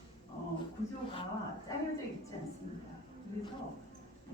구조가 짜여져 있지 않습니다. 그래서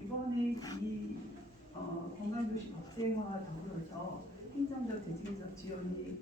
이번에 이 관광도시 법제화와 더불어서 행정적, 재정적 지원이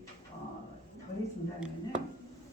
더해진다면은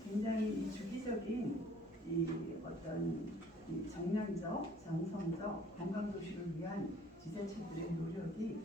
굉장히 이 주기적인 이 어떤 이 정량적, 정성적 관광도시를 위한 지자체들의 노력이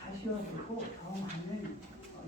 가시화되고 더 많은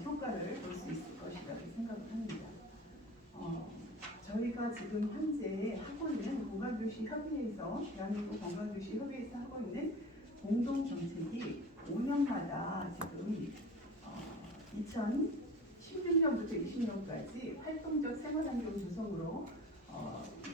효과를 볼 수 있을 것이라고 생각을 합니다. 저희가 지금 현재 하고 있는 관광도시 협의회에서 대한민국 관광도시 협의회에서 하고 있는 공동 정책이 5년마다 지금 2016년부터 20년까지 활동적 생활환경 조성으로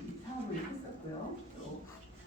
이 사업을 했었고요. 또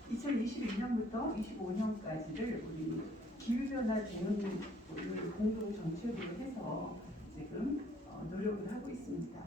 2021년부터 25년까지를 우리 기후변화 대응을 공동 정책으로 해서 지금 노력을 하고 있습니다.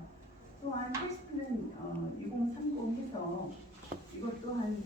또한 헬스플랜 2030 해서 이것 또한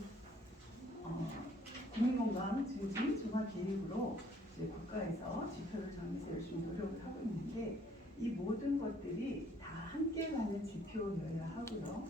국민건강 증진 종합계획으로 이제 국가에서 지표를 정해서 열심히 노력을 하고 있는데 이 모든 것들이 다 함께 가는 지표여야 하고요.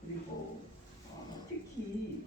그리고 특히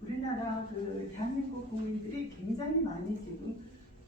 우리나라 그 대한민국 국민들이 굉장히 많이 지금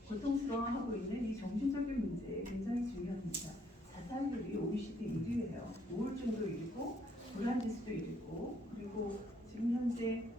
고통스러워하고 있는 이 정신적인 문제 굉장히 중요합니다. 자살률이 OECD 1위예요. 우울증도 1위고 불안지수도 1위고 그리고 지금 현재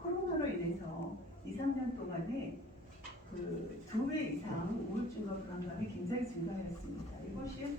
코로나로 인해서 2, 3년 동안에 그 2배 이상 우울증과 불안감이 굉장히 증가하였습니다. 이것이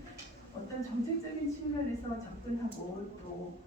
어떤 정책적인 측면에서 접근하고 또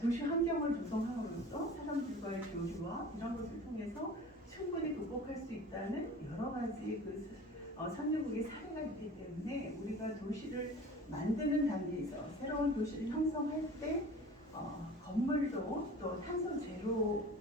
도시 환경을 조성함으로써 사람들과의 교류와 이런 것을 통해서 충분히 극복할 수 있다는 여러 가지 그 선진국의 사례가 있기 때문에 우리가 도시를 만드는 단계에서 새로운 도시를 형성할 때 건물도 또 탄소 제로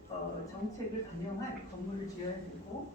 정책을 반영한 건물을 지어야 되고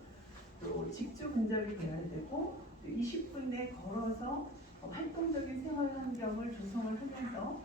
또 직주 근접이 돼야 되고 또 20분 내 걸어서 활동적인 생활 환경을 조성을 하면서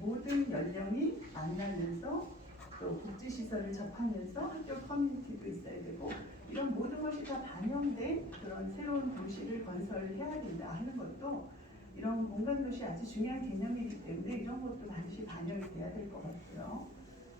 모든 연령이 만나면서 또 복지시설을 접하면서 학교 커뮤니티도 있어야 되고 이런 모든 것이 다 반영된 그런 새로운 도시를 건설해야 된다 하는 것도 이런 공간도시 아주 중요한 개념이기 때문에 이런 것도 반드시 반영이 돼야 될 것 같고요.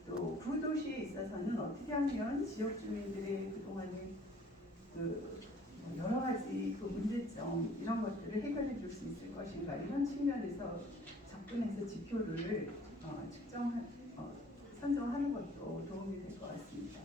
또 구도시에 있어서는 어떻게 하면 지역 주민들의 그동안의 그 여러 가지 그 문제점 이런 것들을 해결해 줄 수 있을 것인가 이런 측면에서 접근해서 지표를 선정하는 것도 도움이 될 것 같습니다.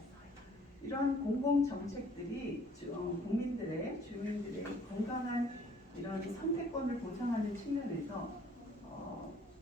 이런 공공 정책들이 국민들의 주민들의 건강한 이런 선택권을 보장하는 측면에서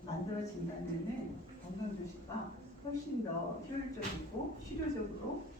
만들어진다면은 관광도시가 훨씬 더 효율적이고 실효적으로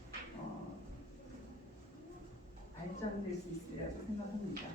발전될 수 있으리라고 생각합니다.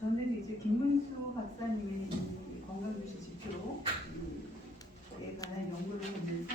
저는 이제 김문수 박사님의 이 관광도시 지표에 관한 연구를 보면서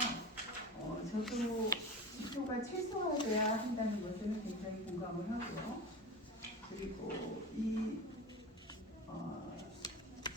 저도 지표가 최소화돼야 한다는 것에는 굉장히 공감을 하고요. 그리고 이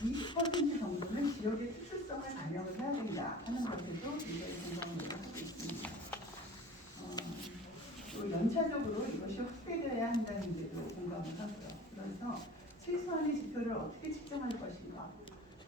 20% 정도는 지역의 특수성을 반영을 해야 된다 하는 것에도 굉장히 공감을 하고 있습니다. 또 연차적으로 이것이 확대되어야 한다는 데도 공감을 하고요. 그래서 최소한의 지표를 어떻게 측정할 것인가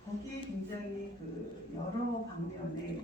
거기에 굉장히 그 여러 방면의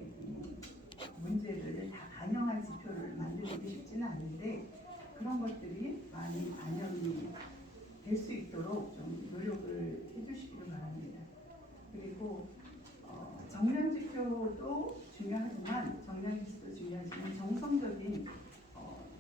문제들을 다 반영한 지표를 만들기 쉽지는 않은데 그런 것들이 많이 반영이 될 수 있도록 좀 노력을 해주시기를 바랍니다. 그리고 정량 지표도 중요하지만 정성적인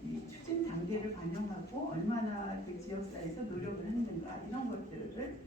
이 추진 단계를 반영하고 얼마나 그 지역사회에서 노력을 했는가 이런 것들을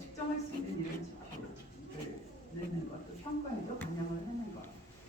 측정할 수 있는 이런 지표를 넣는 것, 또 평가에도 반영을 하는 것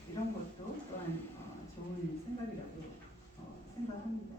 이런 것도 또한 좋은 생각이라고 생각합니다.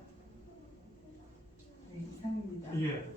네, 이상입니다. 예,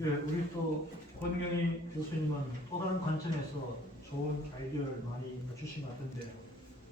우리 또 권경희 교수님은 또 다른 관점에서 좋은 아이디어를 많이 주신 것 같은데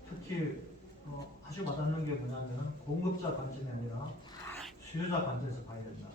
특히 아주 와닿는 게 뭐냐면 공급자 관점이 아니라 수요자 관점에서 봐야 된다.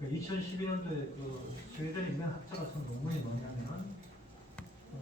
그 2012년도에 그 스웨덴 유명 학자가 쓴 논문이 뭐냐면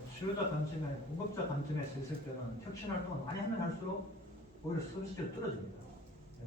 수요자 관점이 아니라 공급자 관점에서 있을 때는 혁신 활동을 많이 하면 할수록 오히려 서비스가 떨어집니다.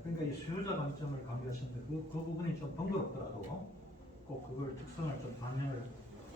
그러니까 이 수요자 관점을 강조하시는데 그 부분이 좀 번거롭더라도 꼭 그걸 특성을 좀 반영을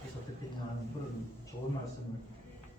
해서 어떻게 하는 그런 좋은 말씀을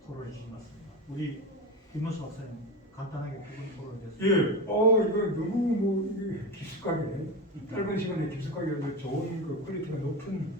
토론해 주신 것 같습니다. 우리 김문수 박사님 간단하게 부분 토론을 해주세요. 예, 이거 너무 뭐 이게 깊숙하게 짧은 시간에 깊숙하게 좋은 그 퀄리티가 높은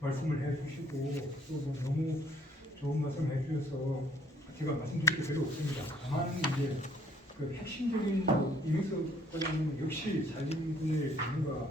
말씀을 해주시고 또 너무 좋은 말씀 해주셔서 제가 말씀드릴 게 별로 없습니다. 다만 이제 그 핵심적인 이명석 과장님 역시 산림분야의 전문가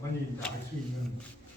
많이 알 수 있는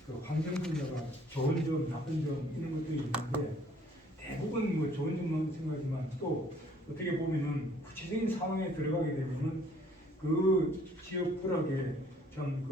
그 환경 분야가 좋은 점, 나쁜 점 이런 것들이 있는데 대부분 뭐 좋은 점만 생각하지만 또 어떻게 보면은 구체적인 상황에 들어가게 되면은 그 지역 부락에 큰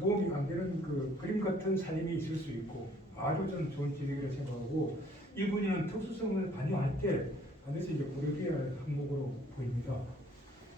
도움이 안 되는 그 그림 같은 산림이 있을 수 있고 아주 전 좋은 지역이라 생각하고 이 분야는 특수성을 반영할 때 반드시 이제 고려해야 할 항목으로 보입니다.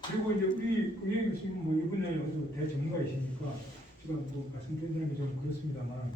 그리고 이제 우리 의회 교수님 뭐 이 분야에 아주 대전문가이시니까 제가 뭐 말씀드리는 게 좀 그렇습니다만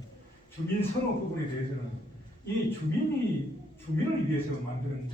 주민 선호 부분에 대해서는 이 주민을 위해서 만드는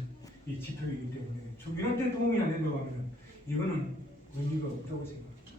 이 지표이기 때문에 주민한테 도움이 안 된다고 하면 이거는 의미가 없다고 생각합니다.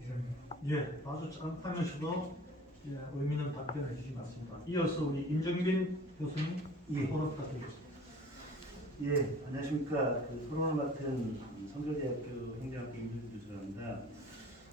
이상입니다. 예, 아주 짧다면서도 의미 있는 답변을 해주신 것 같습니다. 이어서 우리 임정빈 교수님 토론 부탁드리겠습니다. 예, 안녕하십니까. 그 토론을 맡은 성결대학교 행정학과 임정빈 교수입니다.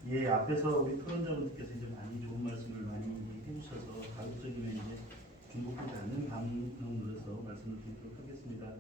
예, 앞에서 우리 토론자분들께서 이제 많이 좋은 말씀을 많이 해주셔서 가급적이면 이제 중복하지 않는 방법으로서 말씀을 드리도록 하겠습니다.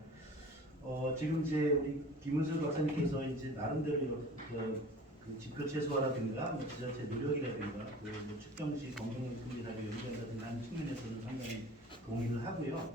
지금 이제 우리 김은석 박사님께서 이제 나름대로 그 지표 최소화라든가 뭐 지자체 노력이라든가 뭐 측정시 검증분리사를 연구한다든가 하는 측면에서는 상당히 동의를 하고요.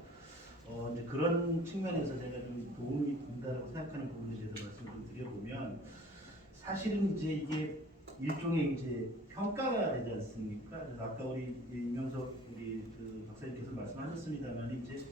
이제 그런 측면에서 제가 좀 도움이 된다고 생각하는 부분에 대해서 말씀을 좀 드려보면 사실은 이제 이게 일종의 이제 평가가 되지 않습니까? 그래서 아까 우리 이명석 우리 그 박사님께서 말씀하셨습니다만 이제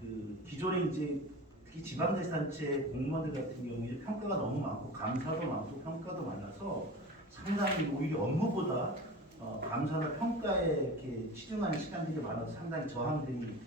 그 기존에 이제 특히 지방자치단체 공무원들 같은 경우에 평가가 너무 많고 감사도 많고 평가도 많아서 상당히 오히려 업무보다 감사나 평가에 이렇게 치중하는 시간들이 많아서 상당히 저항들이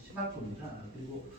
심할 겁니다. 그리고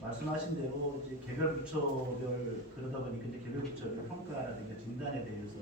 말씀하신 대로 이제 개별 부처별 그러다 보니까 이제 개별 부처별 평가라든가 진단에 대해서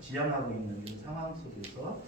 지향하고 있는 이런 상황 속에서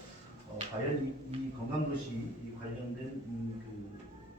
과연 이 건강도시 관련된 그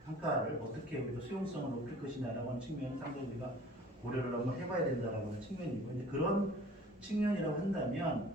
평가를 어떻게 우리가 수용성을 높일 것이냐라고 하는 측면은 상당히 우리가 고려를 한번 해봐야 된다라고 하는 측면이고 이제 그런 측면이라고 한다면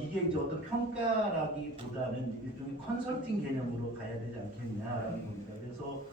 이게 이제 어떤 평가라기보다는 일종의 컨설팅 개념으로 가야 되지 않겠냐라는 겁니다. 그래서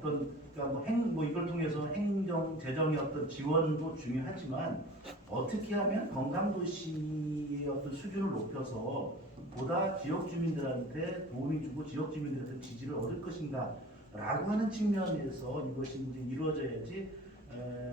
그러니까 뭐 이걸 통해서 행정 재정의 어떤 지원도 중요하지만 어떻게 하면 건강도시의 어떤 수준을 높여서 보다 지역 주민들한테 도움이 주고 지역 주민들한테 지지를 얻을 것인가라고 하는 측면에서 이것이 이제 이루어져야지.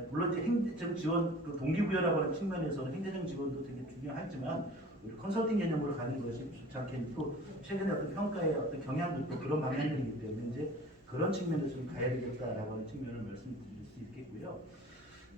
물론 이제 행정 지원 그 동기부여라고 하는 측면에서는 행정적 지원도 되게 중요하지만 우리 컨설팅 개념으로 가는 것이 좋지 않겠고 최근에 어떤 평가의 어떤 경향도 또 그런 방향이기 때문에 이제 그런 측면에서 좀 가야 되겠다라고 하는 측면을 말씀드릴 수 있겠고요.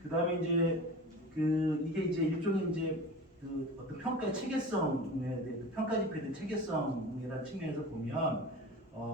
그 다음에 이제 이게 이제 일종의 이제 그 어떤 평가의 체계성에 대해 평가 지표에 대한 체계성이라는 측면에서 보면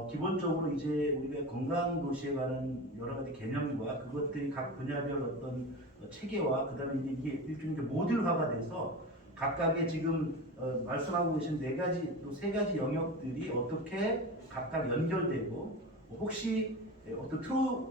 기본적으로 이제 우리가 건강 도시에 관한 여러 가지 개념과 그것들이 각 분야별 어떤 체계와 그다음에 이게 일종의 모듈화가 돼서 각각의 지금 말씀하고 계신 네 가지 또 세 가지 영역들이 어떻게 각각 연결되고 혹시 어떤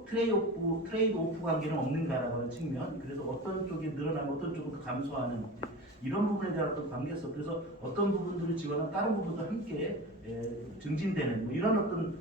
트레이드 오프 관계는 없는가라고 하는 측면, 그래서 어떤 쪽이 늘어나면 어떤 쪽은 더 감소하는 이런 부분에 대한 어떤 관계성, 그래서 어떤 부분들을 지원하면 다른 부분도 함께 증진되는 뭐 이런 어떤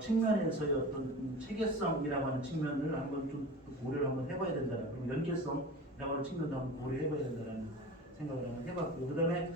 측면에서의 어떤 체계성이라고 하는 측면을 한번 좀 고려를 한번 해봐야 된다. 그리고 연계성이라고 하는 측면도 한번 고려해봐야 된다는 생각을 한번 해봤고요. 그다음에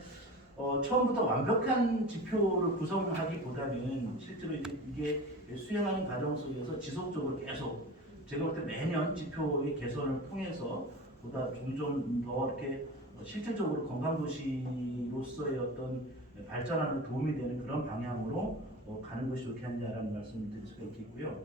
처음부터 완벽한 지표를 구성하기보다는 실제로 이게 수행하는 과정 속에서 지속적으로 계속 제가 볼 때 매년 지표의 개선을 통해서 보다 점점 더 이렇게 실질적으로 건강도시로서의 어떤 발전하는 도움이 되는 그런 방향으로 가는 것이 좋겠냐라는 말씀을 드릴 수가 있겠고요.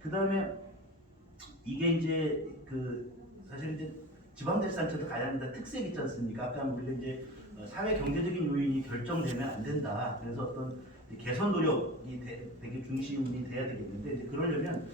그 다음에 이게 이제 사실 이제 지방자치단체도 가야 한다 특색이 있지 않습니까? 아까 우리가 이제 사회 경제적인 요인이 결정되면 안 된다. 그래서 어떤 개선 노력이 되게 중심이 돼야 되겠는데 이제 그러려면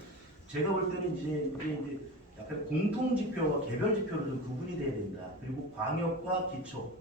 제가 볼 때는 이제 이게 이제 약간 공통 지표와 개별 지표로 좀 구분이 돼야 된다. 그리고 광역과 기초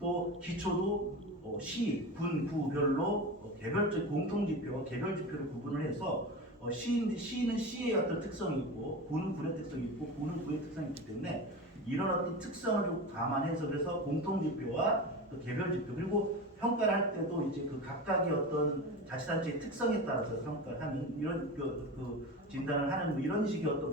또 기초도 시, 군, 구별로 개별적 공통 지표와 개별 지표를 구분을 해서 시는 시의 어떤 특성이 있고 구는 군의 특성이 있고 구는 구의 특성이 있기 때문에 이런 어떤 특성을 좀 감안해서 그래서 공통 지표와 또 개별 지표 그리고 평가를 할 때도 이제 그 각각의 어떤 자치단체의 특성에 따라서 평가를 하는 이런 그 진단을 하는 뭐 이런 식의 어떤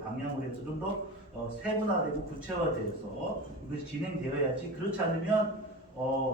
방향으로 해서 좀 더 세분화되고 구체화돼서 이것이 진행되어야지 그렇지 않으면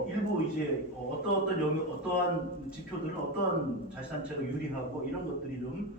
일부 이제 어떠한 지표들은 어떠한 자치단체가 유리하고 이런 것들이 좀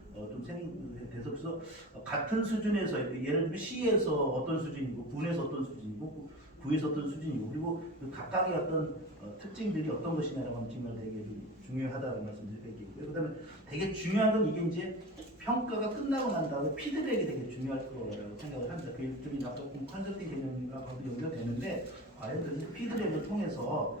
생겨서 그래서 같은 수준에서 예를 들면 시에서 어떤 수준이고 군에서 어떤 수준이고 구에서 어떤 수준이고 그리고 그 각각의 어떤 특징들이 어떤 것이냐라고 하는 측면이 되게 중요하다는 말씀을 드리겠고요. 그다음에 되게 중요한 건 이게 이제 평가가 끝나고 난 다음에 피드백이 되게 중요할 거라고 생각을 합니다. 그 일종의 아까 컨설팅 개념과 연결되는데 과연 그래서 피드백을 통해서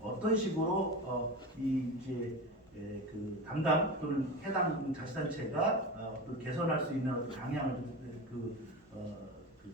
어떤 식으로 그 담당 또는 해당 자치단체가 어떤 개선할 수 있는 어떤 방향을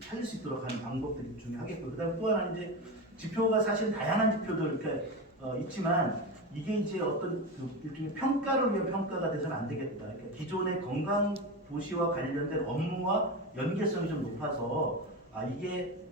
찾을 수 있도록 하는 방법들이 중요하겠고 그다음에 또 하나 이제 지표가 사실 다양한 지표들 있지만 이게 이제 어떤 일종의 평가를 위한 평가가 돼서는 안 되겠다. 그러니까 기존의 건강 도시와 관련된 업무와 연계성이 좀 높아서 이게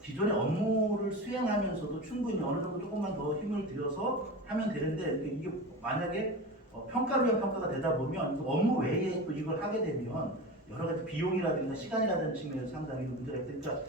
기존의 업무를 수행하면서도 충분히 어느 정도 조금만 더 힘을 들여서 하면 되는데 이게 만약에 평가를 위한 평가가 되다 보면 업무 외에 또 이걸 하게 되면 여러 가지 비용이라든가 시간이라든지 측면에서 상당히 문제가 있다. 그러니까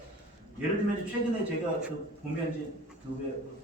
예를 들면 최근에 제가 보면 이제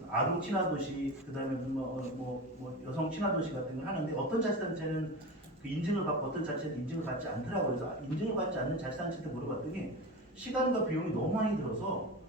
아동 친화 도시 그다음에 뭐 여성 친화 도시 같은 걸 하는데 어떤 자치단체는 그 인증을 받고 어떤 자치단체는 인증을 받지 않더라고요. 그래서 인증을 받지 않는 자치단체한테 물어봤더니 시간과 비용이 너무 많이 들어서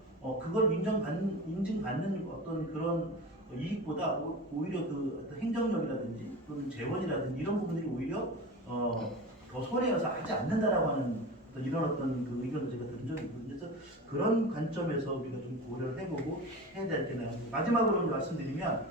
그걸 인증받는 어떤 그런 이익보다 오히려 그 어떤 행정력이라든지 또는 재원이라든지 이런 부분들이 오히려 더 손해여서 하지 않는다라고 하는 이런 어떤 그 의견을 제가 들은 적이 있거든요. 그래서 그런 관점에서 우리가 좀 고려를 해보고 해야 될 게 나옵니다. 마지막으로 말씀드리면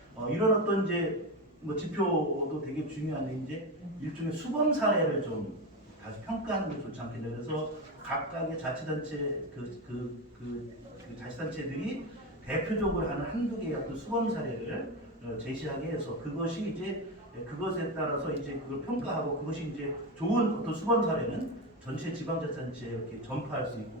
이런 어떤 이제 뭐 지표도 되게 중요한데 이제 일종의 수범 사례를 좀 다시 평가하는 게 좋지 않겠냐. 그래서 각각의 자치단체 그 자치단체들이 대표적으로 하는 한두 개의 어떤 수범 사례를 제시하게 해서 그것이 이제 그것에 따라서 이제 그걸 평가하고 그것이 이제 좋은 어떤 수범 사례는 전체 지방자치단체에 이렇게 전파할 수 있고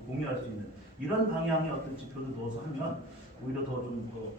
공유할 수 있는 이런 방향의 어떤 지표를 넣어서 하면 오히려 더 좀 더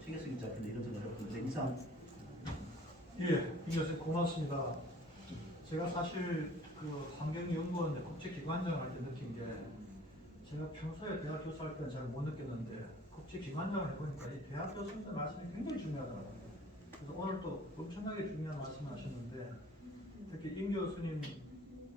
체계성 있지 않겠나 이런 생각을 해보는데 이상. 예, 이 교수님 고맙습니다. 제가 사실 그 환경연구원 국제기관장을 할 때 느낀 게 제가 평소에 대학 교수할 때는 잘 못 느꼈는데 국제기관장을 해보니까 이 대학 교수님들 말씀이 굉장히 중요하더라고요. 그래서 오늘 또 엄청나게 중요한 말씀을 하셨는데 특히 임 교수님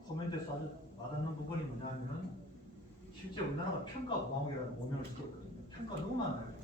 코멘트에서 아주 와닿는 부분이 뭐냐면 실제 우리나라가 평가 공화국이라는 오명을 쓰거든요. 평가 너무 많아요.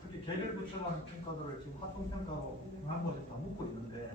특히 개별 부처가 하는 평가들을 지금 활동평가로 공항부에서 다 묶고 있는데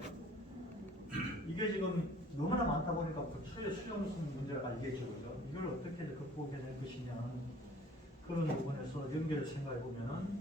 이게 지금 너무나 많다 보니까 부처의 수용성 문제가 이게죠. 이걸 어떻게 극복해야 될 것이냐 그런 부분에서 연결을 생각해 보면은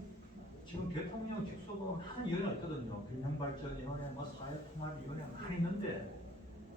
지금 대통령 직속으로 한 위원회가 있거든요. 균형발전위원회, 뭐 사회통합위원회 많이 있는데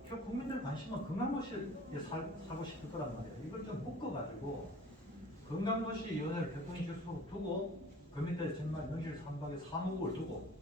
결국 국민들 관심은 건강도시에 살고 싶을 거란 말이에요. 이걸 좀 묶어가지고 건강도시위원회를 대통령 직속으로 두고 그 밑에 정말 명실상부하게 사무국을 두고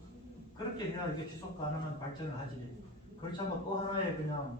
그렇게 해야 이게 지속 가능한 발전을 하지. 그렇지 않고 또 하나의 그냥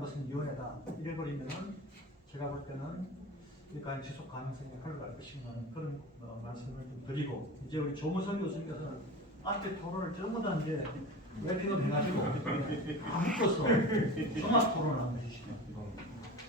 무슨 위원회다 이래버리면은 제가 볼 때는 그러니까 지속 가능성이 흘러갈 것인가 하는 그런 말씀을 좀 드리고 이제 우리 조무성 교수님께서는 앞에 토론을 전부 다 이제 랩핑업 해가지고 다 묶어서 종합 토론을 한번 해주시죠.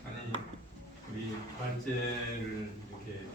아니 우리 발제를 이렇게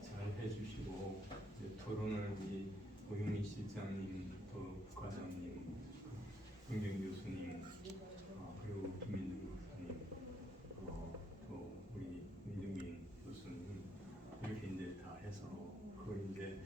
잘 해주시고 이제 토론을 우리 고용민 실장님 또 부과장님 김경 교수님 그리고 김민중 교수님 또 우리 민중민 교수님 이렇게 이제 다 해서 그걸 이제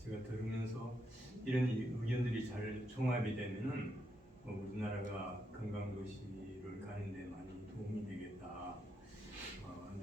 제가 들으면서 이런 의견들이 잘 종합이 되면은 우리나라가 건강도시를 가는 데 많이 도움이 되겠다.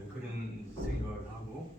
그런 생각을 하고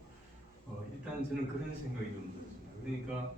대한 저는 그런 생각이 좀 들었습니다. 그러니까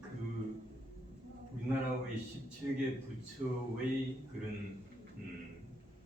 그 우리나라의 17개 부처의 그런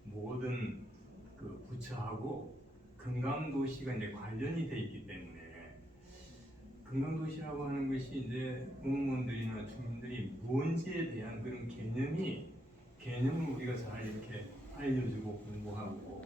모든 그 부처하고 금강도시가 이제 관련이 돼 있기 때문에 금강도시라고 하는 것이 이제 공무원들이나 주민들이 뭔지에 대한 그런 개념을 우리가 잘 이렇게 알려주고 공부하고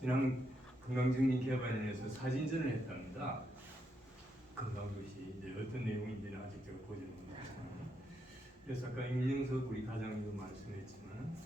지난 금강정리 개발에 대해서 사진전을 했답니다. 금강도시 이제 어떤 내용인지는 아직 제가 보지는 못했지만 그래서 아까 임영석 우리 과장님도 말씀했지만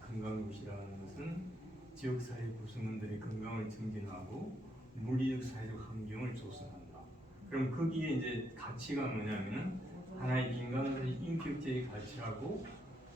금강도시라는 것은 지역사회 구성원들의 건강을 증진하고 물리적 사회적 환경을 조성한다. 그럼 거기에 이제 가치가 뭐냐면은 하나의 인간으로의 인격적인 가치하고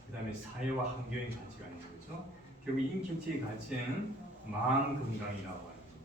그다음에 사회와 환경의 가치가 있는 거죠. 결국 인격적인 가치에는 마음 건강이라고 하는 거,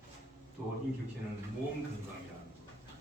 또 인격체는 몸 건강이라는 거,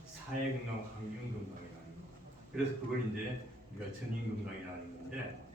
사회 건강, 환경 건강이라는 거. 그래서 그걸 이제 우리가 전인 건강이라는 건데,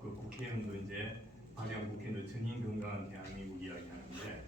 그 국회의원도 이제 박영 국회의원도 전인 건강한 대한민국 이야기하는데,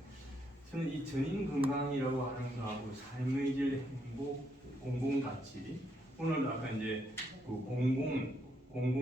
저는 이 전인 건강이라고 하는 거하고 삶의 질, 행복, 공공 가치, 오늘 아까 이제 그 공공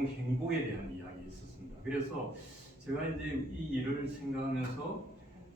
행복에 대한 이야기 있었습니다. 그래서 제가 이제 이 일을 생각하면서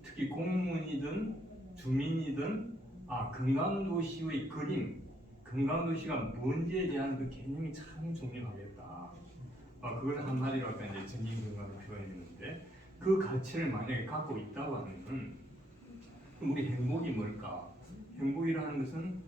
특히 공무원이든 주민이든 금강도시의 그림, 금강도시가 뭔지에 대한 그 개념이 참 중요하겠다. 그걸 한마디로 아까 이제 전인 건강을 표현했는데 그 가치를 만약에 갖고 있다고 하면은 그럼 우리 행복이 뭘까? 행복이라는 것은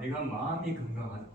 내가 마음이 건강하다.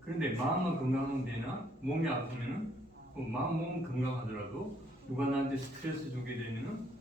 그런데 마음은 건강하면 되나? 몸이 아프면은 몸은 건강하더라도 누가 나한테 스트레스 주게 되면은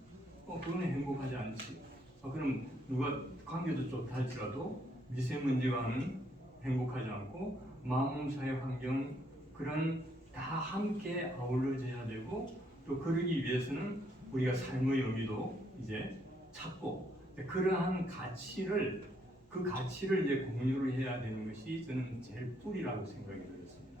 그거는 행복하지 않지. 그럼 누가 관계도 좋다 할지라도 미세먼지와는 행복하지 않고 마음, 사회, 환경 그런 다 함께 어우러져야 되고 또 그러기 위해서는 우리가 삶의 의미도 이제 찾고 그러한 그 가치를 이제 공유를 해야 되는 것이 저는 제일 뿌리라고 생각이 들었습니다.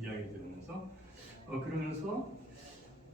이야기 들으면서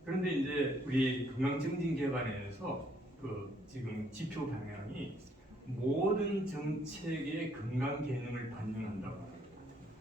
그런데 이제 우리 건강증진개발에서 그 지금 지표 방향이 모든 정책의 건강 개념을 반영한다고 합니다.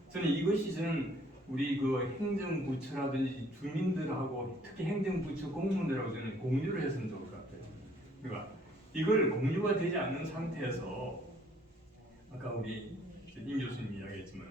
저는 우리 그 행정부처라든지 주민들하고 특히 행정부처 공무원들하고 저는 공유를 했으면 좋을 것 같아요. 그러니까 이걸 공유가 되지 않는 상태에서 아까 우리 임 교수님 이야기했지만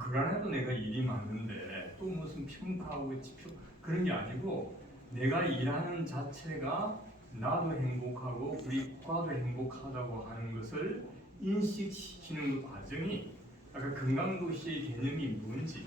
그러나도 내가 일이 많은데 또 무슨 평가하고 지표 그런 게 아니고 내가 일하는 자체가 나도 행복하고 우리 과도 행복하다고 하는 것을 인식시키는 그 과정이 아까 건강도시의 개념이 뭔지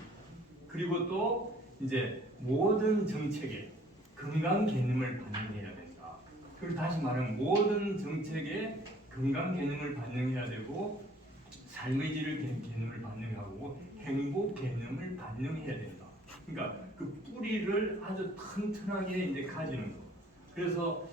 그리고 또 이제 모든 정책에 건강 개념을 반영해야 된다. 그리고 다시 말하면 모든 정책에 건강 개념을 반영해야 되고 삶의 질 개념을 반영하고 행복 개념을 반영해야 된다. 그러니까 그 뿌리를 아주 튼튼하게 이제 가지는 거. 그래서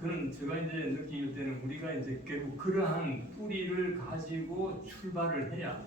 그런 제가 이제 느낄 때는 우리가 이제 결국 그러한 뿌리를 가지고 출발을 해야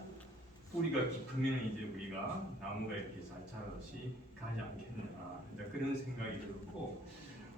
뿌리가 깊으면 이제 우리가 나무가 이렇게 잘 자라듯이 가지 않겠나 그런 생각이 들었고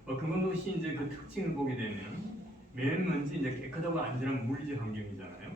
금강도시 이제 그 특징을 보게 되면 맨 먼저 이제 깨끗하고 안전한 물리적 환경이잖아요.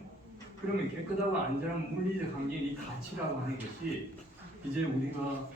그러면 깨끗하고 안전한 물리적 환경이 가치라고 하는 것이 이제 우리가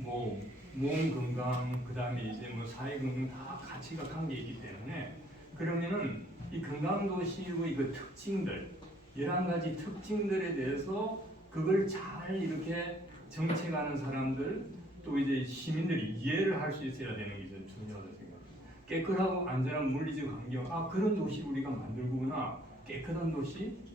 뭐 몸 건강 그다음에 이제 뭐 사회 건강 다 가치가 관계이기 때문에 그러면은 이 건강도시의 그 특징들 11가지 특징들에 대해서 그걸 잘 이렇게 정책하는 사람들 또 이제 시민들이 이해를 할 수 있어야 되는 게 좀 중요하다고 생각합니다. 깨끗하고 안전한 물리적 환경 그런 도시 우리가 만들구나. 깨끗한 도시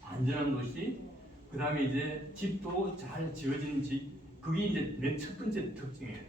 안전한 도시 그 다음에 이제 집도 잘 지어진 집 그게 이제 맨 첫 번째 특징이에요.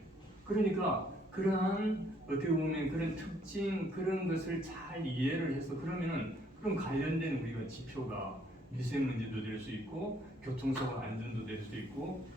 그러니까 그러한 어떻게 보면 그런 특징 그런 것을 잘 이해를 해서 그러면은 그런 관련된 우리가 지표가 미세먼지도 될 수 있고 교통사고 안전도 될 수 있고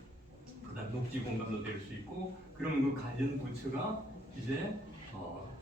그다음 녹지 공간도 될 수 있고 그러면 그 관련 부처가 이제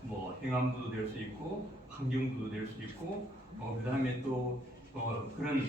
뭐 행안부도 될 수 있고 환경부도 될 수 있고 그다음에 또 그런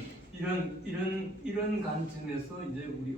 이런 관점에서 이제 우리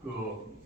그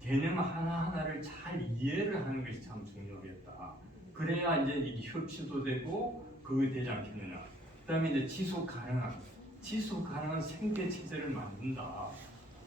개념 하나하나를 잘 이해를 하는 것이 참 중요하겠다. 그래야 이제 이게 협치도 되고 그게 되지 않겠느냐. 그다음에 이제 지속 가능한 생태 체제를 만든다.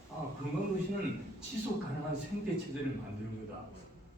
건강도시는 지속 가능한 생태 체제를 만드는 거다.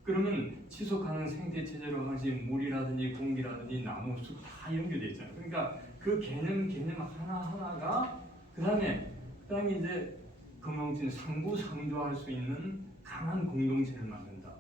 그러면 지속 가능한 생태 체제로 하시 물이라든지 공기라든지 나무, 숲 다 연결돼 있잖아요. 그러니까 그 개념 하나 하나가 그다음에 이제 건강도시는 상부상조할 수 있는 강한 공동체를 만든다.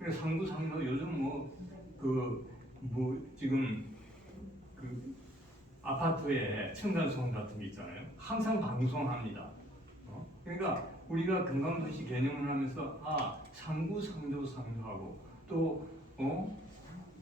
그러니까 상부상조 요즘 지금 그 아파트에 층간소음 같은 게 있잖아요. 항상 방송합니다. 그러니까 우리가 건강도시 개념을 하면서 상부상조하고 또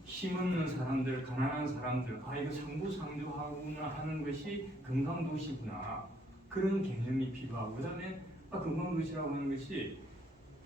힘없는 사람들, 가난한 사람들, 이거 상부상조하구나 하는 것이 건강도시구나. 그런 개념이 필요하고 그다음에 건강도시라고 하는 것이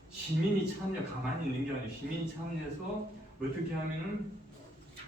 시민이 가만히 있는 게 아니라 시민이 참여해서 어떻게 하면은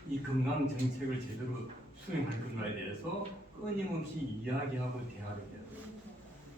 이 건강 정책을 제대로 수행할 건가에 대해서 끊임없이 이야기하고 대화를 해야 돼요.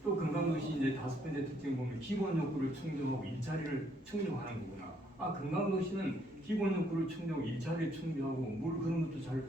또 건강도시 이제 5번째 특징 보면 기본 욕구를 충족하고 일자리를 충족하는 거구나. 건강도시는 기본 욕구를 충족하고 일자리를 충족하고 물 그런 것도 잘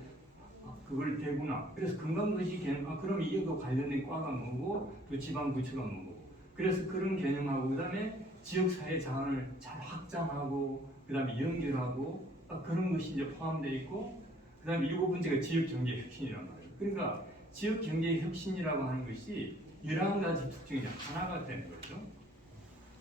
그걸 되구나. 그래서 건강도시 개념 그럼 이거 관련된 과가 뭐고 또 지방부처가 뭐고. 그래서 그런 개념하고 그다음에 지역사회 자원을 잘 확장하고 그다음에 연결하고 그런 것이 이제 포함되어 있고 그다음에 7번째가 지역경제 혁신이란 말이에요. 그러니까 지역경제 혁신이라고 하는 것이 11가지 특징이 하나가 되는 거죠.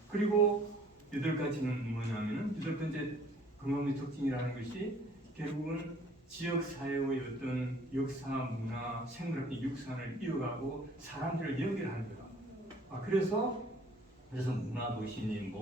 그리고 8가지는 뭐냐면은 8번째 건강도시 특징이라는 것이 결국은 지역사회의 어떤 역사, 문화, 생물학적 육산을 이어가고 사람들을 연결하는 거다. 그래서 문화도시니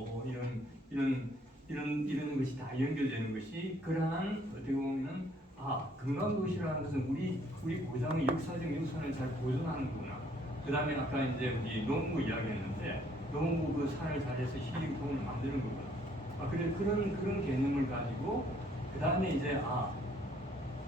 이런 것이 다 연결되는 것이 그러한 어떻게 보면 건강도시라는 것은 우리 고장의 역사적 유산을 잘 보존하는구나. 그 다음에 아까 이제 우리 농부 이야기했는데 농부 그 산을 잘해서 희귀품을 만드는 거구나. 그래 그런 개념을 가지고 그 다음에 이제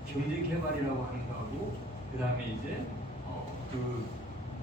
경제 개발이라고 하는 거하고 그 다음에 이제 그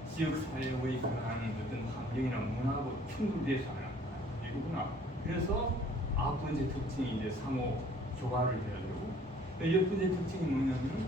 지역 사회의 그러한 어떤 환경이나 문화하고 충돌돼서 하는 이거구나. 그래서 9번째 특징이 이제 상호 조화를 해야 되고 10번째 특징이 뭐냐면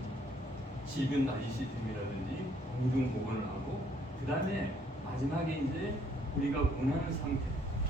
질병 관리 시스템이라든지 공중 보건을 하고 그 다음에 마지막에 이제 우리가 원하는 상태,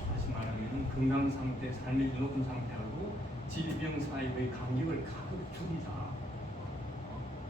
다시 말하면 건강 상태, 삶의 질 높은 상태하고 질병 사이의 간격을 가득 줄이자.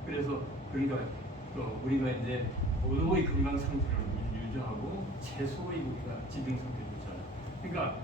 그래서 그러니까 우리가 이제 고도의 건강 상태를 유지하고 최소의 우리가 질병 상태를 유지하자. 그러니까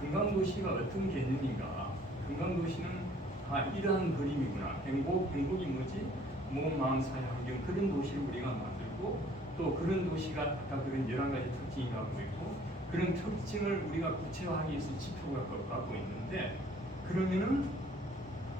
건강도시가 어떤 개념인가? 건강도시는 이러한 그림이구나. 행복이 뭐지? 몸, 마음, 사회, 환경 그런 도시를 우리가 만들고 또 그런 도시가 아까 그런 11가지 특징이 갖고 있고 그런 특징을 우리가 구체화하기 위해서 지표가 갖고 있는데 그러면은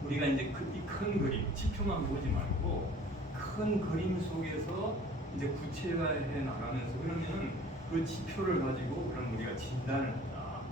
우리가 이제 이 큰 그림, 지표만 보지 말고 큰 그림 속에서 이제 구체화해 나가면서 그러면은 그 지표를 가지고 그럼 우리가 진단을 한다.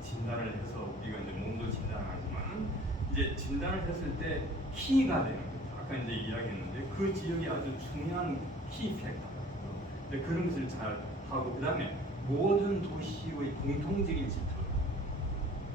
진단을 해서 우리가 이제 몸도 진단하지만 이제 진단을 했을 때 키가 되는 거죠. 아까 이제 이야기했는데 그 지역이 아주 중요한 키 팩터거든요. 그런 것을 잘 하고 그다음에 모든 도시의 공통적인 지표,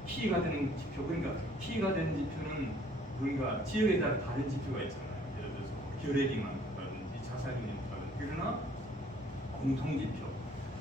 키가 되는 지표. 그러니까 키가 되는 지표는 그러니까 지역에 따라 다른 지표가 있잖아요. 예를 들어서 결핵이 많다든지 자살이 많다든지 그러나 공통지표.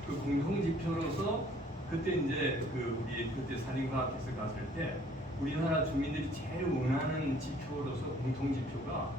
그 공통지표로서 그때 이제 우리 그때 산림과학에서 갔을 때 우리나라 주민들이 제일 원하는 지표로서 공통지표가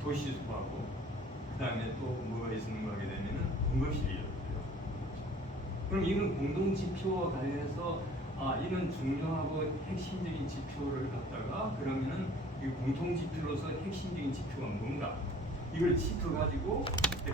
도시수하고 그다음에 또 뭐가 있는가 하게 되면은 응급실이었어요. 그럼 이건 공동지표와 관련해서 이런 중요하고 핵심적인 지표를 갖다가 그러면은 이 공통지표로서 핵심적인 지표가 뭔가 이걸 짚어가지고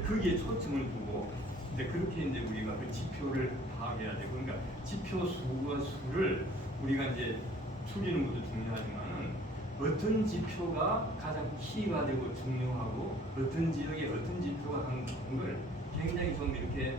거기에 초점을 두고 그렇게 이제 우리가 그 지표를 파악해야 되고 그러니까 지표 수와 수를 우리가 이제 추리는 것도 중요하지만은 어떤 지표가 가장 키가 되고 중요하고 어떤 지역에 어떤 지표가 하는 걸 굉장히 좀 이렇게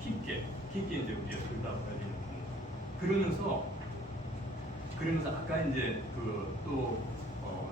깊게 이제 우리가 들여다봐야 되는 그러면서 아까 이제 또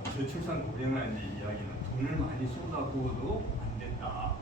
저출산 고령화 이제 이야기는 돈을 많이 쏟아부어도 안 된다.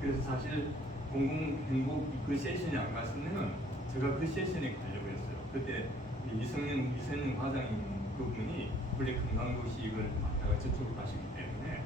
그래서 사실 공공행복 그 세션이 안 갔으면은 제가 그 세션에 가려고 했어요. 그때 이성윤 과장님 그분이 원래 금강도시 이걸 맡다가 저쪽으로 가시기 때문에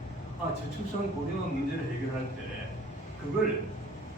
저출산 고령화 문제를 해결할 때 그걸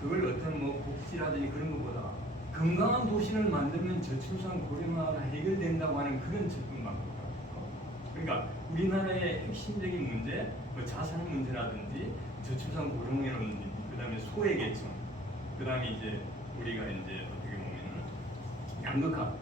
어떤 뭐 복지라든지 그런 것보다 건강한 도시를 만들면 저출산 고령화가 해결된다고 하는 그런 접근 방법이거든요. 그러니까 우리나라의 핵심적인 문제, 뭐 자살 문제라든지 저출산 고령화라든지 그다음에 소외계층, 그다음에 이제 우리가 이제 어떻게 보면은 양극화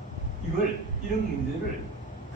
이런 문제를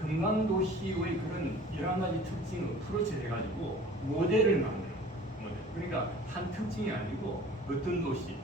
건강도시의 그런 11가지 특징을 어프로치를 해가지고 모델을 만드는 모델. 그러니까 한 특징이 아니고 어떤 도시,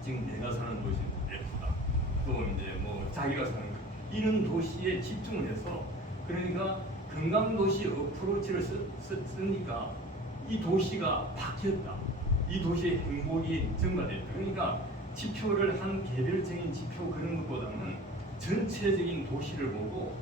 지금 내가 사는 도시 냅시다. 또 이제 뭐 자기가 사는 이런 도시에 집중을 해서 그러니까 건강도시 어프로치를 쓰니까 이 도시가 바뀌었다. 이 도시의 행복이 증가됐다. 그러니까 지표를 한 개별적인 지표 그런 것보다는 전체적인 도시를 보고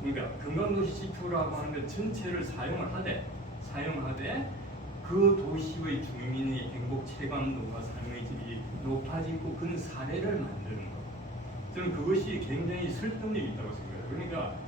그러니까 건강도시 지표라고 하는 것 전체를 사용하되 그 도시의 주민의 행복 체감도가 삶의 질이 높아지고 그런 사례를 만드는 것. 저는 그것이 굉장히 설득력이 있다고 생각해요. 그러니까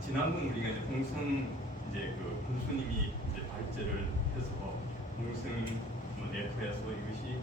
지난번 우리가 이제 홍성 이제 그 군수님이 이제 발제를 해서 홍성 네트에서 이것이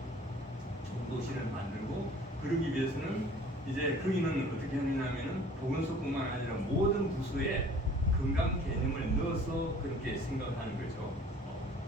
좋은 도시를 만들고 그러기 위해서는 이제 거기는 어떻게 하느냐면은 보건소뿐만 아니라 모든 부서에 건강 개념을 넣어서 그렇게 생각하는 거죠.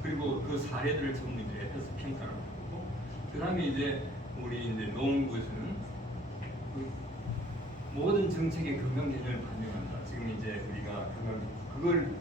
그리고 그 사례들을 전부 이제 해서 평가를 하고 그 다음에 이제 우리 이제 노원구에서는 그 모든 정책의 건강 개념을 반영한다. 지금 이제 우리가 그걸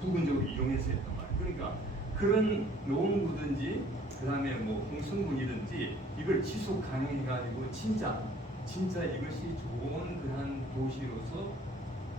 부분적으로 이용해서 했단 말이에요. 그러니까 그런 노원구든지 그 다음에 뭐 홍성군이든지 이걸 지속 가능해가지고 진짜 이것이 좋은 그런 도시로서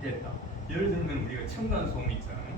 됐다. 예를 들면 우리가 층간소음 있잖아요.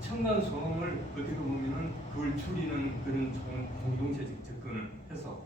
층간소음을 어떻게 보면은 그걸 줄이는 그런 좋은 공동체적 접근을 해서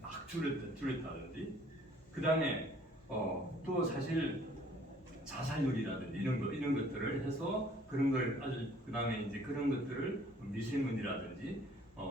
막 줄였다든지 그 다음에 또 사실 자살률이라든지 이런 것들을 해서 그런 걸 아주 그 다음에 이제 그런 것들을 미세먼지라든지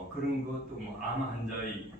그런 것도 뭐 암 환자의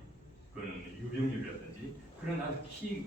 그런 유병률이라든지 그런 아주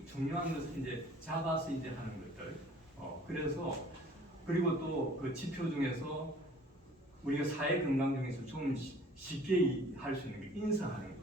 중요한 것을 이제 잡아서 이제 하는 것들. 그래서 그리고 또 그 지표 중에서 우리가 사회 건강 중에서 좀 쉽게 할 수 있는 게 인사하는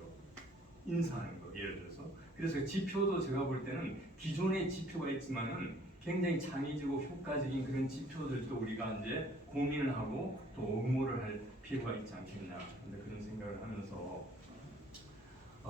거 예를 들어서 그래서 지표도 제가 볼 때는 기존의 지표가 있지만은 굉장히 창의적이고 효과적인 그런 지표들도 우리가 이제 고민을 하고 또 응모를 할 필요가 있지 않겠나 그런 생각을 하면서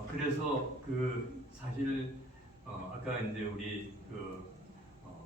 그래서 그 사실 아까 이제 우리 그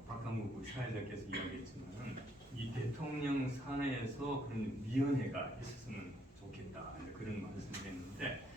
박강국 사회자께서 이야기했지만은 이 대통령 산하에서 그런 위원회가 있었으면 좋겠다 그런 말씀을 했는데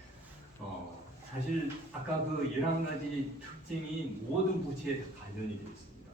사실 아까 그 11가지 특징이 모든 부처에 다 관련이 되어 있습니다.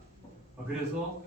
그래서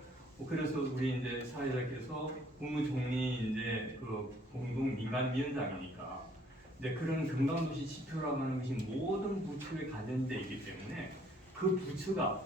우리 이제 사회자께서 국무총리 이제 그 공동 민간위원장이니까 이제 그런 건강도시 지표라고 하는 것이 모든 부처에 관련되어 있기 때문에 그 부처가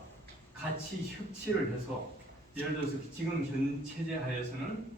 같이 협치를 해서 예를 들어서 지금 현 체제 하에서는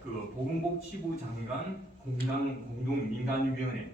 그 보건복지부 장관 공동 민간위원회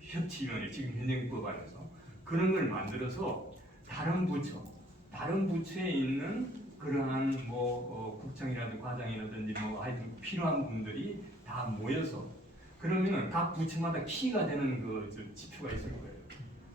협치위원회 지금 현행법 안에서 그런 걸 만들어서 다른 부처에 있는 그러한 뭐 국장이라든지 과장이라든지 뭐 하여튼 필요한 분들이 다 모여서 그러면은 각 부처마다 키가 되는 그 지표가 있을 거예요.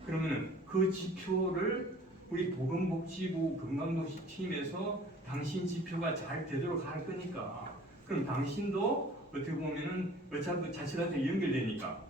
그러면은 그 지표를 우리 보건복지부 건강도시 팀에서 당신 지표가 잘 되도록 할 거니까 그럼 당신도 어떻게 보면은 어차피 자치단체 연결되니까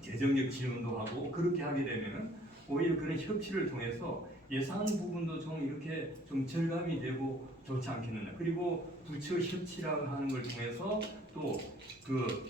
재정적 지원도 하고 그렇게 하게 되면은 오히려 그런 협치를 통해서 예산 부분도 좀 이렇게 좀 절감이 되고 좋지 않겠느냐. 그리고 부처 협치라고 하는 걸 통해서 또 그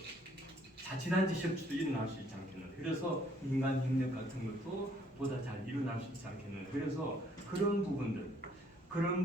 자치단체 협치도 일어날 수 있지 않겠느냐. 그래서 민간 협력 같은 것도 보다 잘 일어날 수 있지 않겠느냐. 그래서 그런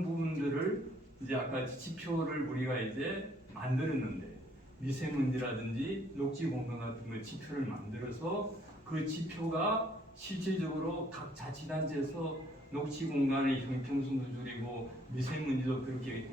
부분들을 이제 아까 지표를 우리가 이제 만들었는데 미세먼지라든지 녹지 공간 같은 걸 지표를 만들어서 그 지표가 실질적으로 각 자치단체에서 녹지 공간의 형평성도 줄이고 미세먼지도 그렇게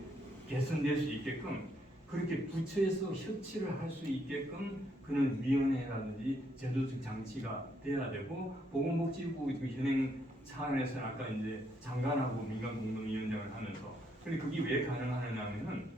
개선될 수 있게끔 그렇게 부처에서 협치를 할 수 있게끔 그런 위원회라든지 제도적 장치가 돼야 되고 보건복지부 현행 차원에서는 아까 이제 장관하고 민간 공동위원장을 하면서 근데 그게 왜 가능하냐면은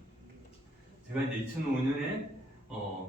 제가 이제 2005년에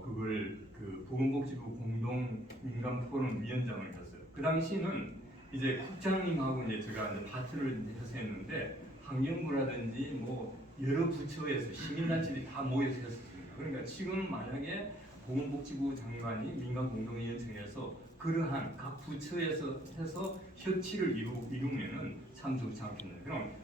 그걸 그 보건복지부 공동 민간 포럼 위원장을 했어요. 그 당시는 이제 국장님하고 이제 제가 이제 파트를 해서 했는데 환경부라든지 뭐 여러 부처에서 시민단체들이 다 모여서 했었습니다. 그러니까 지금 만약에 보건복지부 장관이 민간 공동위원회에서 그러한 각 부처에서 해서 협치를 이루면은 참 좋지 않겠나요? 그럼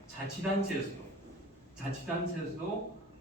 자치단체에서도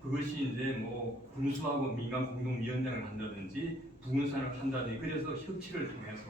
그것이 이제 뭐 군수하고 민간 공동위원장을 한다든지 부군산을 한다든지 그래서 협치를 통해서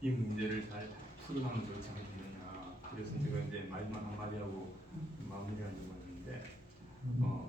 이 문제를 잘 풀어가면 좋지 않겠느냐. 그래서 제가 이제 마지막 한마디 하고 마무리하려고 하는데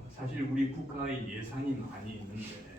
사실 우리 국가의 예산이 많이 있는데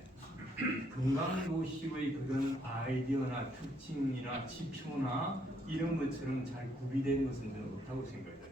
금강도시의 그런 아이디어나 특징이나 지표나 이런 것처럼 잘 구비된 것은 저는 없다고 생각해요.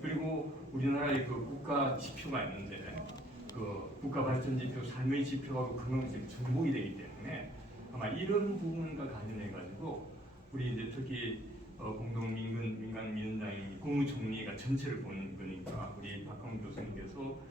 그리고 우리나라의 그 국가 지표가 있는데 그 국가 발전 지표, 삶의 지표하고 금강도시 전복이 되기 때문에 아마 이런 부분과 관련해 가지고 우리 이제 특히 공동민간위원장이 국무총리가 전체를 보는 거니까 우리 박광 교수님께서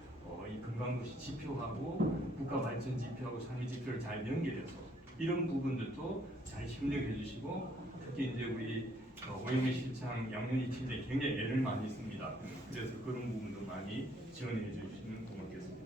이 금강도시 지표하고 국가 발전 지표하고 삶의 지표를 잘 연결해서 이런 부분들도 잘 협력해 주시고 특히 이제 우리 오영애 실장, 양현희 팀장이 굉장히 애를 많이 씁니다. 그래서 그런 부분도 많이 지원해 주시면 고맙겠습니다.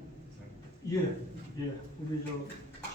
예. 우리 저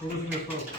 교수님께서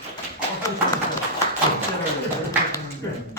했는데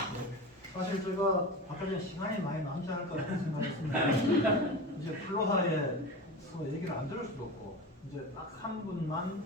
사실 제가 아까 전에 시간이 많이 남지 않을 거라고 생각했습니다. 이제 플로하에서 얘기를 안 들을 수도 없고 이제 딱 한 분만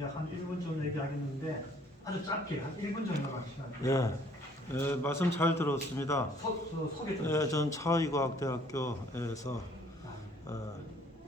약 한 1분 정도 얘기하겠는데 아주 짧게 한 1분 정도만 시간. 예, 말씀 잘 들었습니다. 소개 좀. 예, 저는 차의과학대학교에서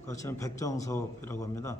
가르치는 백정섭이라고 합니다.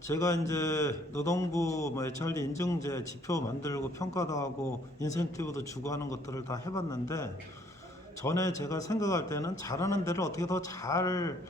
제가 이제 노동부 HRD 인증제 지표 만들고 평가도 하고 인센티브도 주고 하는 것들을 다 해봤는데 전에 제가 생각할 때는 잘하는 데를 어떻게 더 잘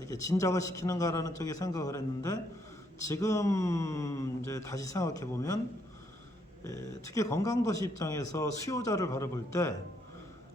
이게 진작을 시키는가라는 쪽에 생각을 했는데 지금 이제 다시 생각해 보면 특히 건강도시 입장에서 수요자를 바라볼 때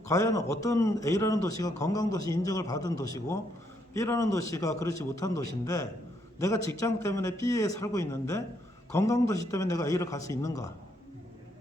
과연 어떤 A라는 도시가 건강도시 인증을 받은 도시고 B라는 도시가 그렇지 못한 도시인데 내가 직장 때문에 B에 살고 있는데 건강도시 때문에 내가 A를 갈 수 있는가?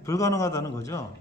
불가능하다는 거죠.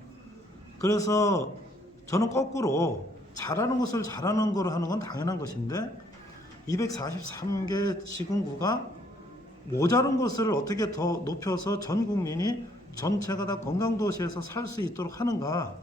그래서 저는 거꾸로 잘하는 것을 잘하는 거로 하는 건 당연한 것인데 243개 시군구가 모자른 것을 어떻게 더 높여서 전 국민이 전체가 다 건강도시에서 살 수 있도록 하는가,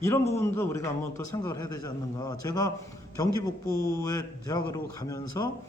이런 부분도 우리가 한번 또 생각을 해야 되지 않는가. 제가 경기 북부에 대학으로 가면서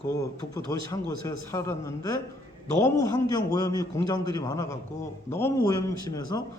그 북부 도시 한 곳에 살았는데 너무 환경 오염이 공장들이 많아갖고 너무 오염이 심해서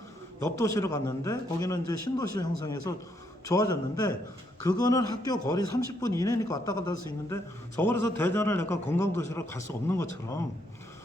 옆 도시로 갔는데 거기는 이제 신도시 형성해서 좋아졌는데 그거는 학교 거리 30분 이내니까 왔다 갔다 할 수 있는데 서울에서 대전을 내가 건강도시로 갈 수 없는 것처럼,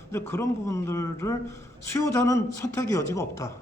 근데 그런 부분들을 수요자는 선택의 여지가 없다.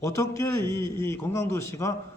어떻게 이 건강도시가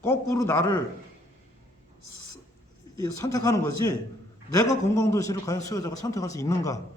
거꾸로 나를 선택하는 거지 내가 건강도시를 과연 수요자가 선택할 수 있는가.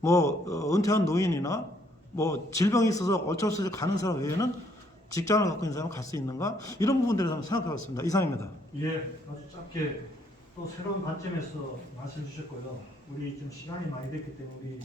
뭐 은퇴한 노인이나 뭐 질병이 있어서 어쩔 수 없이 가는 사람 외에는 직장을 갖고 있는 사람은 갈 수 있는가, 이런 부분들에 대해서 생각해봤습니다. 이상입니다. 예, 아주 짧게 또 새로운 관점에서 말씀 주셨고요. 우리 좀 시간이 많이 됐기 때문에 우리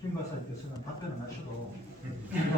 김 박사님께서는 답변을 하셔도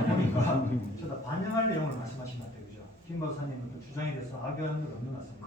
보니까 저다 반영할 내용을 말씀하신 것 같아요, 그죠? 김 박사님은 또 주장에 대해서 악용한 건 없는 것 같습니다.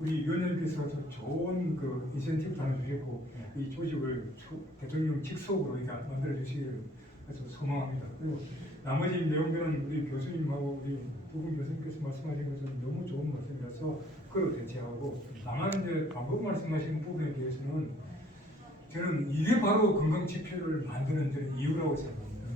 우리 위원님께서 좀 좋은 그 인센티브를 하나 주셨고 이 조직을 대통령 직속으로 만들어 주시기를 아주 소망합니다. 그리고 나머지 내용들은 우리 교수님하고 우리 두 분 교수님께서 말씀하신 것은 너무 좋은 말씀이라서 그걸 대체하고 다만 이제 방금 말씀하신 부분에 대해서는 저는 이게 바로 건강지표를 만드는 데 이유라고 생각합니다.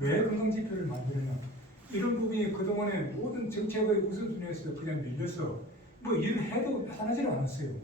왜 건강지표를 만드느냐? 이런 부분이 그동안에 모든 정책의 우선순위에서 그냥 밀려서 뭐 일을 해도 나타나지 않았어요.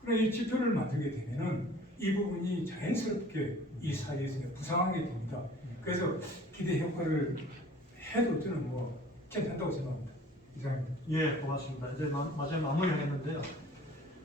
그러나 이 지표를 만들게 되면은 이 부분이 자연스럽게 이 사회에서 부상하게 됩니다. 그래서 기대 효과를 해도 저는 뭐 괜찮다고 생각합니다. 이상입니다. 예, 고맙습니다. 이제 마지막 마무리하겠는데요.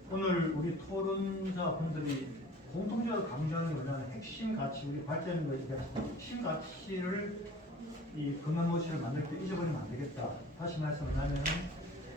오늘 우리 토론자분들이 공통적으로 강조하는 게 뭐냐면 핵심 가치, 우리 발전에 대한 핵심 가치를 이 건강도시를 만들 때 잊어버리면 안 되겠다. 다시 말씀하면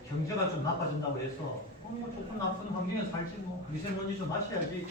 경제가 좀 나빠진다고 해서 뭐 조금 나쁜 환경에 살지 뭐 미세먼지 좀 마셔야지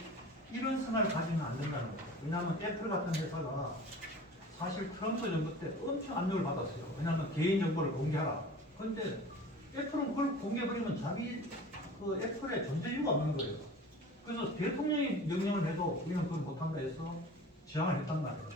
이런 생각을 가지면 안 된다는 거예요. 왜냐하면 애플 같은 회사가 사실 트럼프 정부 때 엄청 압력을 받았어요. 왜냐하면 개인 정보를 공개하라. 그런데 애플은 그걸 공개해버리면 자기 그 애플의 존재 이유가 없는 거예요. 그래서 대통령이 명령을 해도 우리는 그걸 못한다 해서 지향을 했단 말이에요.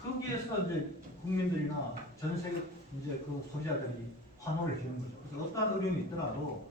거기에서 이제 국민들이나 전 세계 이제 그 소비자들이 환호를 해주는 거죠. 그래서 어떠한 어려움이 있더라도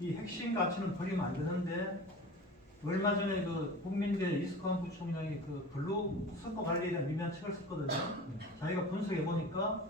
이 핵심 가치는 버리면 안 되는데 얼마 전에 그 국민대 이스카운 부총장이 그 블루 선거 관리에 대한 미묘한 책을 썼거든요. 자기가 분석해 보니까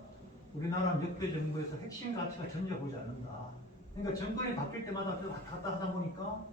우리나라는 역대 정부에서 핵심 가치가 전혀 보지 않는다. 그러니까 정권이 바뀔 때마다 그 왔다 갔다 하다 보니까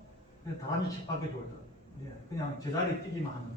그냥 다람쥐 집 밖에 돌더라고요. 그냥 제자리에 뛰기만 하는 거.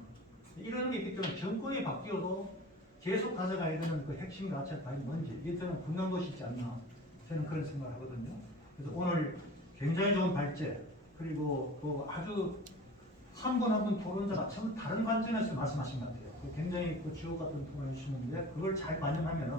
이런 게 있기 때문에 정권이 바뀌어도 계속 가져가야 되는 그 핵심 가치가 과연 뭔지 이게 저는 건강도시 있지 않나 저는 그런 생각을 하거든요. 그래서 오늘 굉장히 좋은 발제 그리고 또 아주 한 분 한 분 토론자가 참 다른 관점에서 말씀하신 것 같아요. 굉장히 그 주옥 같은 토론을 주시는데 그걸 잘 반영하면은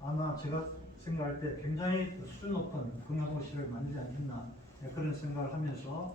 아마 제가 생각할 때 굉장히 수준 높은 건강도시를 만들지 않겠나 그런 생각을 하면서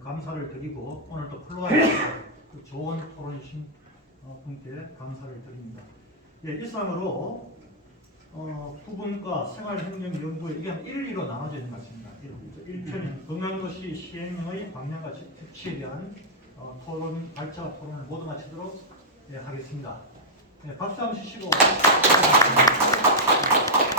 감사를 드리고 오늘 또 플로아에서 그 좋은 토론 주신 분께 감사를 드립니다. 이상으로 부분과 생활행정연구에 이게 한 1, 2로 나눠져 있는 것 같습니다. 1편은 건강도시 시행령의 방향과 특치에 대한 토론, 발제와 토론을 모두 마치도록 하겠습니다. 박수 한번 주시고.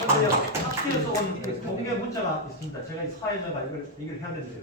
근데요, 학교에서 온 공개 문자가 있습니다. 제가 이 사회자가 이걸 해야 되는데요.